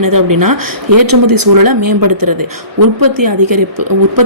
என்னது அப்படின்னா ஏற்றுமதி சூழலை மேம்படுத்துறது, உற்பத்தி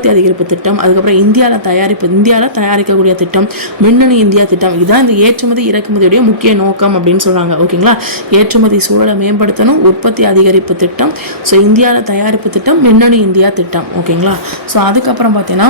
அதிகரிப்பு திட்டம், அதுக்கப்புறம் இந்தியாவில் தயாரிக்கக்கூடிய திட்டம், மின்னணு இந்தியா திட்டம். இதுதான் இந்த ஏற்றுமதி இறக்குமதியுடைய முக்கிய நோக்கம் அப்படின்னு சொல்றாங்க. ஓகேங்களா, ஏற்றுமதி சூழலை மேம்படுத்தணும், உற்பத்தி அதிகரிப்பு திட்டம், ஸோ இந்தியாவில் தயாரிப்பு திட்டம், மின்னணு இந்தியா திட்டம். ஓகேங்களா, ஸோ அதுக்கப்புறம் பார்த்தீங்கன்னா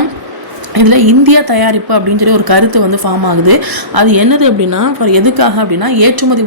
இதில் இந்தியா தயாரிப்பு அப்படின்னு சொல்லி ஒரு கருத்து வந்து ஃபார்ம் ஆகுது. அது என்னது அப்படின்னா, எதுக்காக அப்படின்னா ஏற்றுமதி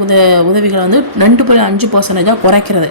உதவிகளை வந்து 2.5% குறைக்கிறது.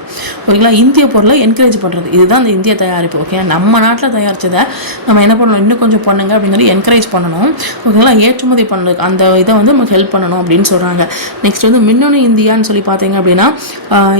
ஓகேங்களா, இந்திய பொருளை என்கரேஜ் பண்ணுறது, இதுதான் இந்த இந்திய தயாரிப்பு. ஓகே, நம்ம நாட்டில் தயாரித்ததை நம்ம என்ன பண்ணணும், இன்னும் கொஞ்சம் பண்ணுங்க அப்படின்னு சொல்லி என்கரேஜ் பண்ணணும். ஓகேங்களா, ஏற்றுமதி பண்ணுறது அந்த இதை வந்து நமக்கு ஹெல்ப் பண்ணணும் அப்படின்னு சொல்கிறாங்க. நெக்ஸ்ட் வந்து மின்னணு இந்தியான்னு சொல்லி பார்த்தீங்க அப்படின்னா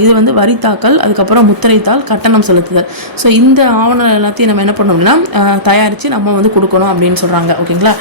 இது வந்து வரித்தாக்கல், அதுக்கப்புறம் முத்திரைத்தாள், கட்டணம் செலுத்துதல். ஸோ இந்த ஆவணம் எல்லாத்தையும் நம்ம என்ன பண்ணணும் அப்படின்னா தயாரித்து நம்ம வந்து கொடுக்கணும் அப்படின்னு சொல்கிறாங்க. ஓகேங்களா,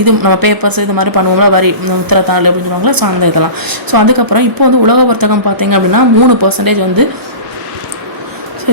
இது நம்ம பேப்பர்ஸ் இது மாதிரி பண்ணுவோம்ல, வரி உத்தரத்தாள் அப்படின்னு சொல்லுவாங்களா, ஸோ அந்த இதெல்லாம். ஸோ அதுக்கப்புறம் இப்போ வந்து உலக வர்த்தகம் பார்த்தீங்க அப்படின்னா 3% வந்து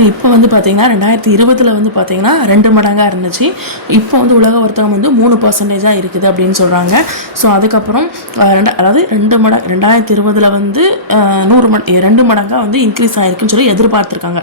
இப்போ வந்து பார்த்தீங்கன்னா 2020 வந்து பார்த்தீங்கன்னா 2 மடங்காக இருந்துச்சு. இப்போ வந்து உலக வர்த்தகம் வந்து 3% இருக்குது அப்படின்னு சொல்கிறாங்க. ஸோ அதுக்கப்புறம் அதாவது 2020 வந்து 2 மடங்காக வந்து இன்க்ரீஸ் ஆகிருக்குன்னு சொல்லி எதிர்பார்த்துருக்காங்க.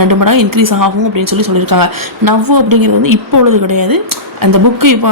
2 மடங்கு இன்க்ரீஸ் ஆகும் அப்படின்னு சொல்லியிருக்காங்க. நவ்வு அப்படிங்கிறது வந்து இப்போ உள்ளது கிடையாது, அந்த புக்கு இப்போ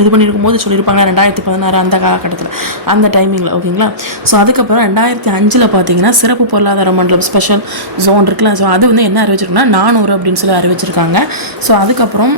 இது பண்ணியிருக்கும் போது சொல்லியிருப்பாங்க 2016 அந்த காலகட்டத்தில், அந்த டைமிங்கில். ஓகேங்களா, ஸோ அதுக்கப்புறம் 2005 பார்த்தீங்கன்னா சிறப்பு பொருளாதார மண்டலம் ஸ்பெஷல் ஜோன் இருக்குல்ல, ஸோ அது வந்து என்ன அறிவிச்சிருக்குன்னா 400 அப்படின்னு சொல்லி அறிவிச்சிருக்காங்க. ஸோ அதுக்கப்புறம்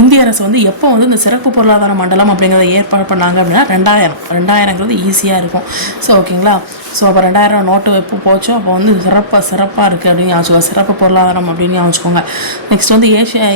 இந்திய அரசு வந்து எப்போ வந்து இந்த சிறப்பு பொருளாதார மண்டலம் அப்படிங்கிறத ஏற்பாடு பண்ணாங்க அப்படின்னா 2000ங்கிறது ஈஸியாக இருக்கும். ஸோ ஓகேங்களா, ஸோ அப்போ 2000 நோட்டு எப்போ போச்சோ அப்போ வந்து சிறப்பாக இருக்குது அப்படின்னு யோசிச்சுக்கோங்க, சிறப்பு பொருளாதாரம் அப்படின்னு யோசிச்சுக்கோங்க. நெக்ஸ்ட் வந்து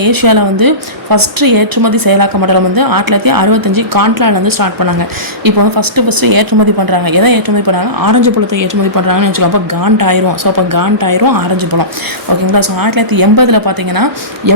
ஏஷியாவில் வந்து ஃபஸ்ட்டு ஏற்றுமதி செயலாக்க மண்டலம் வந்து 1965 கான்ட்லாலேருந்து ஸ்டார்ட் பண்ணாங்க. இப்போ வந்து ஃபஸ்ட்டு ஏற்றுமதி பண்ணுறாங்க. எதை ஏற்றுமதி பண்ணுறாங்க, ஆரஞ்சு பழத்தை ஏற்றுமதி பண்ணுறாங்கன்னு வச்சுக்கோங்க. அப்போ காண்டாயிரும். ஸோ அப்போ காண்டாயிரும் ஆரஞ்சு பழம். ஓகேங்களா, ஸோ 1980 பார்த்தீங்கன்னா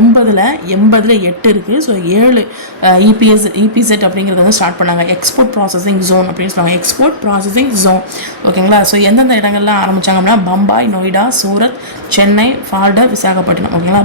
80ல் 8 இருக்குது. ஸோ 7 EPZ அப்படிங்கிறத வந்து ஸ்டார்ட் பண்ணாங்க. எக்ஸ்போர்ட் ப்ராசஸிங் ஜோன் அப்படின்னு சொல்லுவாங்க, எக்ஸ்போர்ட் ப்ராசஸிங் ஜோன். ஓகேங்களா, ஓகேங்களா. ஸோ எந்தெந்த இடங்கள்லாம் ஆரம்பித்தாங்க அப்படின்னா பம்பாய், நொய்டா, சூரத், சென்னை, ஃபால்டா, விசாகப்பட்டினம். ஓகேங்களா.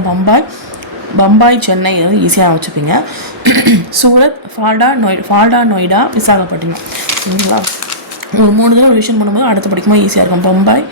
பம்பாய் சென்னை வந்து ஈஸியாக வச்சுப்பீங்க. சூரத், ஃபால்டா, நொய்டா, விசாகப்பட்டினம். ஓகேங்களா. ஒரு 3 தடவை ரிவிஷன் பண்ணும்போது அடுத்து படிக்கும்போது ஈஸியாக இருக்கும். பம்பாய்,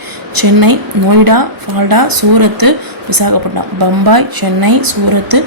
சென்னை, நொய்டா, ஃபால்டா, சூரத்து, விசாகப்பட்டினம். பம்பாய், சென்னை, சூரத்து,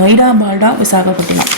நொய்டா, ஃபால்டா, விசாகப்பட்டினம்.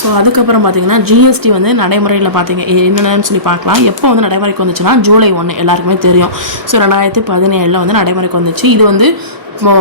ஸோ அதுக்கப்புறம் பார்த்தீங்கன்னா ஜிஎஸ்டி வந்து நடைமுறையில் பார்த்தீங்க என்னென்னு சொல்லி பார்க்கலாம். எப்போ வந்து நடைமுறைக்கு வந்துச்சுன்னா ஜூலை 1 எல்லாருக்குமே தெரியும். ஸோ 2017 வந்து நடைமுறைக்கு வந்துச்சு. இது வந்து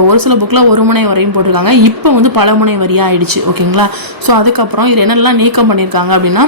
ஒரு சில புக்கில் 1 முனை வரையும் போட்டிருக்காங்க. இப்போ வந்து பல முனை வரியாக ஆயிடுச்சு. ஓகேங்களா. ஸோ அதுக்கப்புறம் இது என்னெல்லாம் நீக்கம் பண்ணியிருக்காங்க அப்படின்னா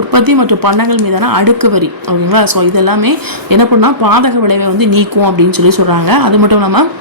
உற்பத்தி மற்றும் பண்டங்கள் மீதான அடுக்கு வரி. ஓகேங்களா. ஸோ இதெல்லாமே என்ன பண்ணால் பாதக விளைவை வந்து நீக்கும் அப்படின்னு சொல்கிறாங்க. அது மட்டும் இல்லாமல்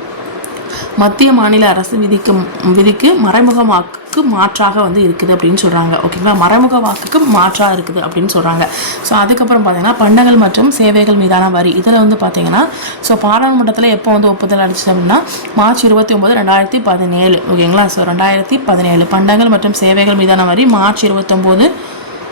மத்திய மாநில அரசு விதிக்கு மறைமுக வாக்குக்கு மாற்றாக வந்து இருக்குது அப்படின்னு சொல்கிறாங்க. ஓகேங்களா. மறைமுக வாக்குக்கு மாற்றாக இருக்குது அப்படின்னு சொல்கிறாங்க. ஸோ அதுக்கப்புறம் பார்த்தீங்கன்னா பண்டங்கள் மற்றும் சேவைகள் மீதான வரி இதில் வந்து பார்த்தீங்கன்னா ஸோ பாராளுமன்றத்தில் எப்போ வந்து ஒப்புதல் அளிச்சு அப்படின்னா மார்ச் 29, 2017. ஓகேங்களா. ஸோ 2017 பண்டங்கள் மற்றும் சேவைகள் மீதான வரி மார்ச் 29,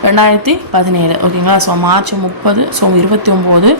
2017. ஓகேங்களா. ஸோ மார்ச் 30, ஸோ 29,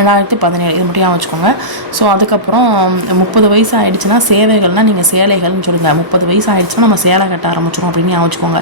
2017 இது மட்டும் வச்சுக்கோங்க. ஸோ அதுக்கப்புறம் 30 வயசு ஆகிடுச்சுன்னா சேவைகள்னால் நீங்கள் சேலைகள்னு சொல்லுங்க. 30 வயசு ஆகிடுச்சுன்னா நம்ம சேலை கட்ட ஆரம்பிச்சிடும் அப்படின்னு வச்சுக்கோங்க.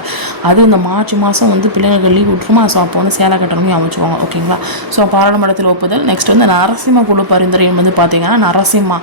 அது இந்த மார்ச் மாதம் வந்து பிள்ளைங்களுக்கு லீவ் விட்டுருமா. ஸோ அப்போ வந்து சேலை கட்டணும்னு வச்சுக்கோங்க. ஓகேங்களா. ஸோ பாராளுமன்றத்தில் ஒப்புதல். நெக்ஸ்ட் வந்து நரசிம்ம குழு பரிந்துரை வந்து பார்த்தீங்கன்னா நரசிம்மா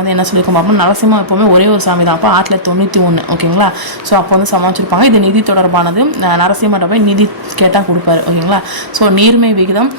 வந்து என்ன சொல்லியிருக்கோம் அப்படின்னா நரசிம்மா எப்போவுமே ஒரே ஒரு சாமி தான். அப்போ 1991. ஓகேங்களா. ஸோ அப்போ வந்து சமாளிச்சிருப்பாங்க. இது நிதி தொடர்பானது. நரசிம்மட்ட போய் நிதி கேட்டால் கொடுப்பாரு. ஓகேங்களா. ஸோ நீர்மை விகிதம்,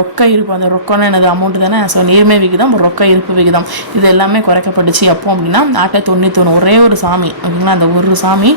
ரொக்க இருப்பு, அந்த ரொக்கம்னு எனது அமௌண்ட் தானே. ஸோ நீர்மை விகிதம், ரொக்க இருப்பு விகிதம் இது எல்லாமே குறைக்கப்பட்டுச்சு. எப்போ அப்படின்னா 1991. ஒரே ஒரு சாமி. ஓகேங்களா. அந்த ஒரு சாமி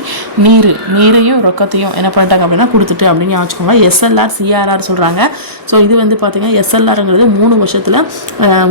நீரையும் ரொக்கத்தையும் என்ன பண்ணிட்டாங்க அப்படின்னா கொடுத்துட்டு அப்படின்னு வச்சுக்கோங்க. SLR CRR சொல்கிறாங்க. ஸோ இது வந்து பார்த்தீங்கன்னா SLRங்கிறது 3 வருஷத்தில்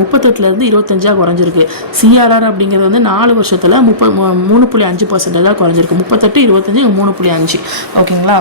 38லேருந்து 25 குறைஞ்சிருக்கு. CRR அப்படிங்கிறது வந்து 4 வருஷத்தில் 3.5% குறைஞ்சிருக்கு. 38, 25, 3.5. ஓகேங்களா.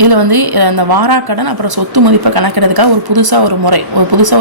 இதில் வந்து இந்த வாராக்கடன் அப்புறம் சொத்து மதிப்பை கணக்கிடுறதுக்காக புதுசாக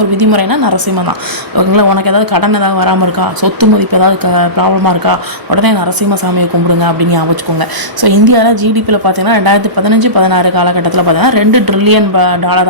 ஒரு விதிமுறைனா நரசிம்மம் தான். ஓகேங்களா. உனக்கு ஏதாவது கடன் ஏதாவது வராமல் இருக்கா, சொத்து மதிப்பு ஏதாவது ப்ராப்ளமாக இருக்கா, உடனே நரசிம்ம சாமியை கும்பிடுங்க அப்படின்னு வச்சுக்கோங்க. ஸோ இந்தியாவில் ஜிடிபியில் பார்த்தீங்கன்னா 2015-16 காலகட்டத்தில் பார்த்தீங்கன்னா $2 ட்ரில்லியன்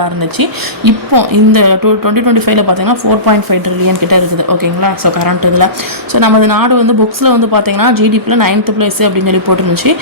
இருந்துச்சு. இப்போ இந்த 2025 பார்த்தீங்கன்னா 4.5 ட்ரில்லியன் கிட்ட இருக்குது. ஓகேங்களா. ஸோ கரண்ட் இதில் ஸோ நமது நாடு வந்து புக்ஸில் வந்து பார்த்தீங்கன்னா ஜிடிபியில் 9th பிளேஸ் அப்படின்னு சொல்லி போட்டுருந்துச்சு.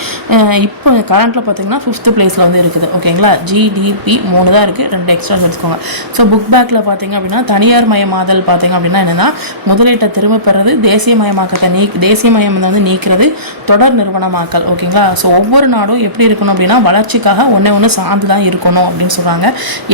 இப்போ கரண்ட்டில் பார்த்தீங்கன்னா 5th பிளேஸில் வந்து இருக்குது. ஓகேங்களா. ஜிடிபி 3 தான் இருக்குது, 2 எக்ஸ்ட்ரா வச்சுக்கோங்க. ஸோ புக் பேக்கில் பார்த்தீங்க அப்படின்னா தனியார் மயமாதல் பார்த்தீங்க அப்படின்னா என்னென்னா முதலீட்டை திரும்ப பெறது, தேசியமயம் வந்து நீக்கிறது, தொடர் நிறுவனமாக்கல். ஓகேங்களா. ஸோ ஒவ்வொரு நாடும் எப்படி இருக்கணும் அப்படின்னா வளர்ச்சிக்காக ஒன்று சார்ந்து தான் இருக்கணும் அப்படின்னு சொல்கிறாங்க.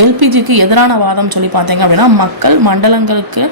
எல்பிஜிக்கு எதிரான வாதம் சொல்லி பார்த்தீங்க அப்படின்னா மக்கள் மண்டலங்களுக்கு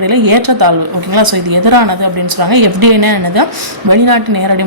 இடையில் ஏற்றத்தாழ்வு. ஓகேங்களா. ஸோ இது எதிரானது அப்படின்னு சொல்கிறாங்க. FDIன்னா என்னது, வெளிநாட்டு நேரடி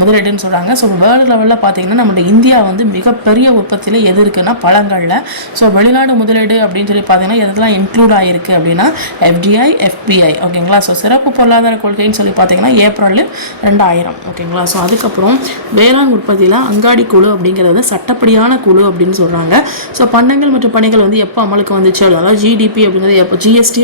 முதலீடுன்னு சொல்கிறாங்க. ஸோ வேர்ல்டு லெவலில் பார்த்தீங்கன்னா நம்மளுடைய இந்தியா வந்து மிகப்பெரிய உற்பத்தியில் எது இருக்குன்னா பழங்களில். ஸோ வெளிநாடு முதலீடு அப்படின்னு சொல்லி பார்த்தீங்கன்னா எதெல்லாம் இன்க்ளூட் ஆகிருக்கு அப்படின்னா FDI, FBI. ஓகேங்களா. ஸோ சிறப்பு பொருளாதார கொள்கைன்னு சொல்லி பார்த்தீங்கன்னா ஏப்ரல் 2000. ஓகேங்களா. ஸோ அதுக்கப்புறம் வேளாண் உற்பத்தியில் அங்காடி குழு அப்படிங்கிறது சட்டப்படியான குழு அப்படின்னு சொல்கிறாங்க. ஸோ பண்டங்கள் மற்றும் பணிகள் வந்து எப்போ அமலுக்கு வந்துச்சு, அதாவது GDP அப்படிங்கிறது எப்போ, GST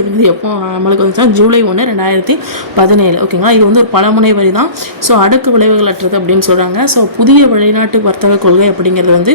அப்படிங்கிறது எப்போ அமலுக்கு வந்துச்சுன்னா ஜூலை 1, 2017. ஓகேங்களா. இது வந்து ஒரு பலமுனை வரி தான். ஸோ அடுக்கு விளைவுகள் அற்றது அப்படின்னு சொல்கிறாங்க. ஸோ புதிய வெளிநாட்டு வர்த்தக கொள்கை அப்படிங்கிறது வந்து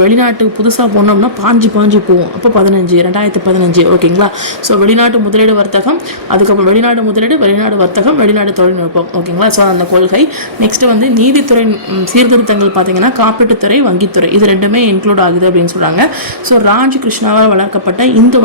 வெளிநாட்டுக்கு புதுசாக போனோம்னா பாஞ்சு போகும். அப்போ 2015. ஓகேங்களா. ஸோ வெளிநாட்டு முதலீடு வர்த்தகம், அதுக்கப்புறம் வெளிநாடு முதலீடு, வெளிநாடு வர்த்தகம், வெளிநாடு தொழில்நுட்பம். ஓகேங்களா. ஸோ அந்த கொள்கை. நெக்ஸ்ட் வந்து நீதித்துறை சீர்திருத்தங்கள் பார்த்தீங்கன்னா காப்பீட்டுத்துறை, வங்கித்துறை இது ரெண்டுமே இன்க்ளூட் ஆகுது அப்படின்னு சொல்கிறாங்க. ஸோ ராஜ் கிருஷ்ணாவால் வளர்க்கப்பட்ட இந்த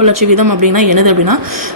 வளர்ச்சி விதம் அப்படின்னா என்னது அப்படின்னா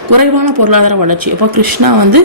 குறைவான பொருளாதார வளர்ச்சி. இப்போ கிருஷ்ணா வந்து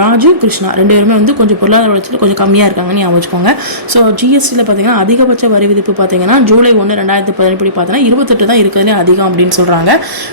ராஜு கிருஷ்ணா 2 பேருமே வந்து கொஞ்சம் பொருளாதார வளர்ச்சியில் கொஞ்சம் கம்மியாக இருக்காங்கன்னு வச்சுக்கோங்க. ஸோ ஜிஎஸ்டியில் பார்த்தீங்கன்னா அதிகபட்ச வரி விதிப்பு பார்த்தீங்கன்னா ஜூலை 1, 2017 படி பார்த்தீங்கன்னா 28 தான் இருக்கிறதுலே அதிகம் அப்படின்னு சொல்கிறாங்க.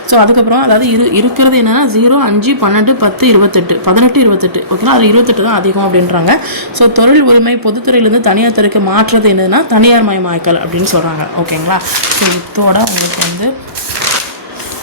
ஸோ அதுக்கப்புறம் அதாவது இருக்கிறது என்னன்னா 0, 5, 12, 10, 28. ஓகேங்களா. அது 28 தான் அதிகம் அப்படின்றாங்க. ஸோ தொழில் உரிமை பொதுத்துறையிலேருந்து தனியார் துறைக்கு மாற்றுறது என்னதுன்னா தனியார் மயமாக்கல் அப்படின்னு சொல்கிறாங்க. ஓகேங்களா. ஸோ இதோட உங்களுக்கு வந்து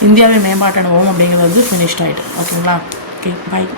இந்தியாவை மேம்பாட்டு அனுபவம் அப்படிங்கிறது வந்து ஃபினிஷ்ட் ஆகிட்டு. ஓகேங்களா. ஓகே, பாய்.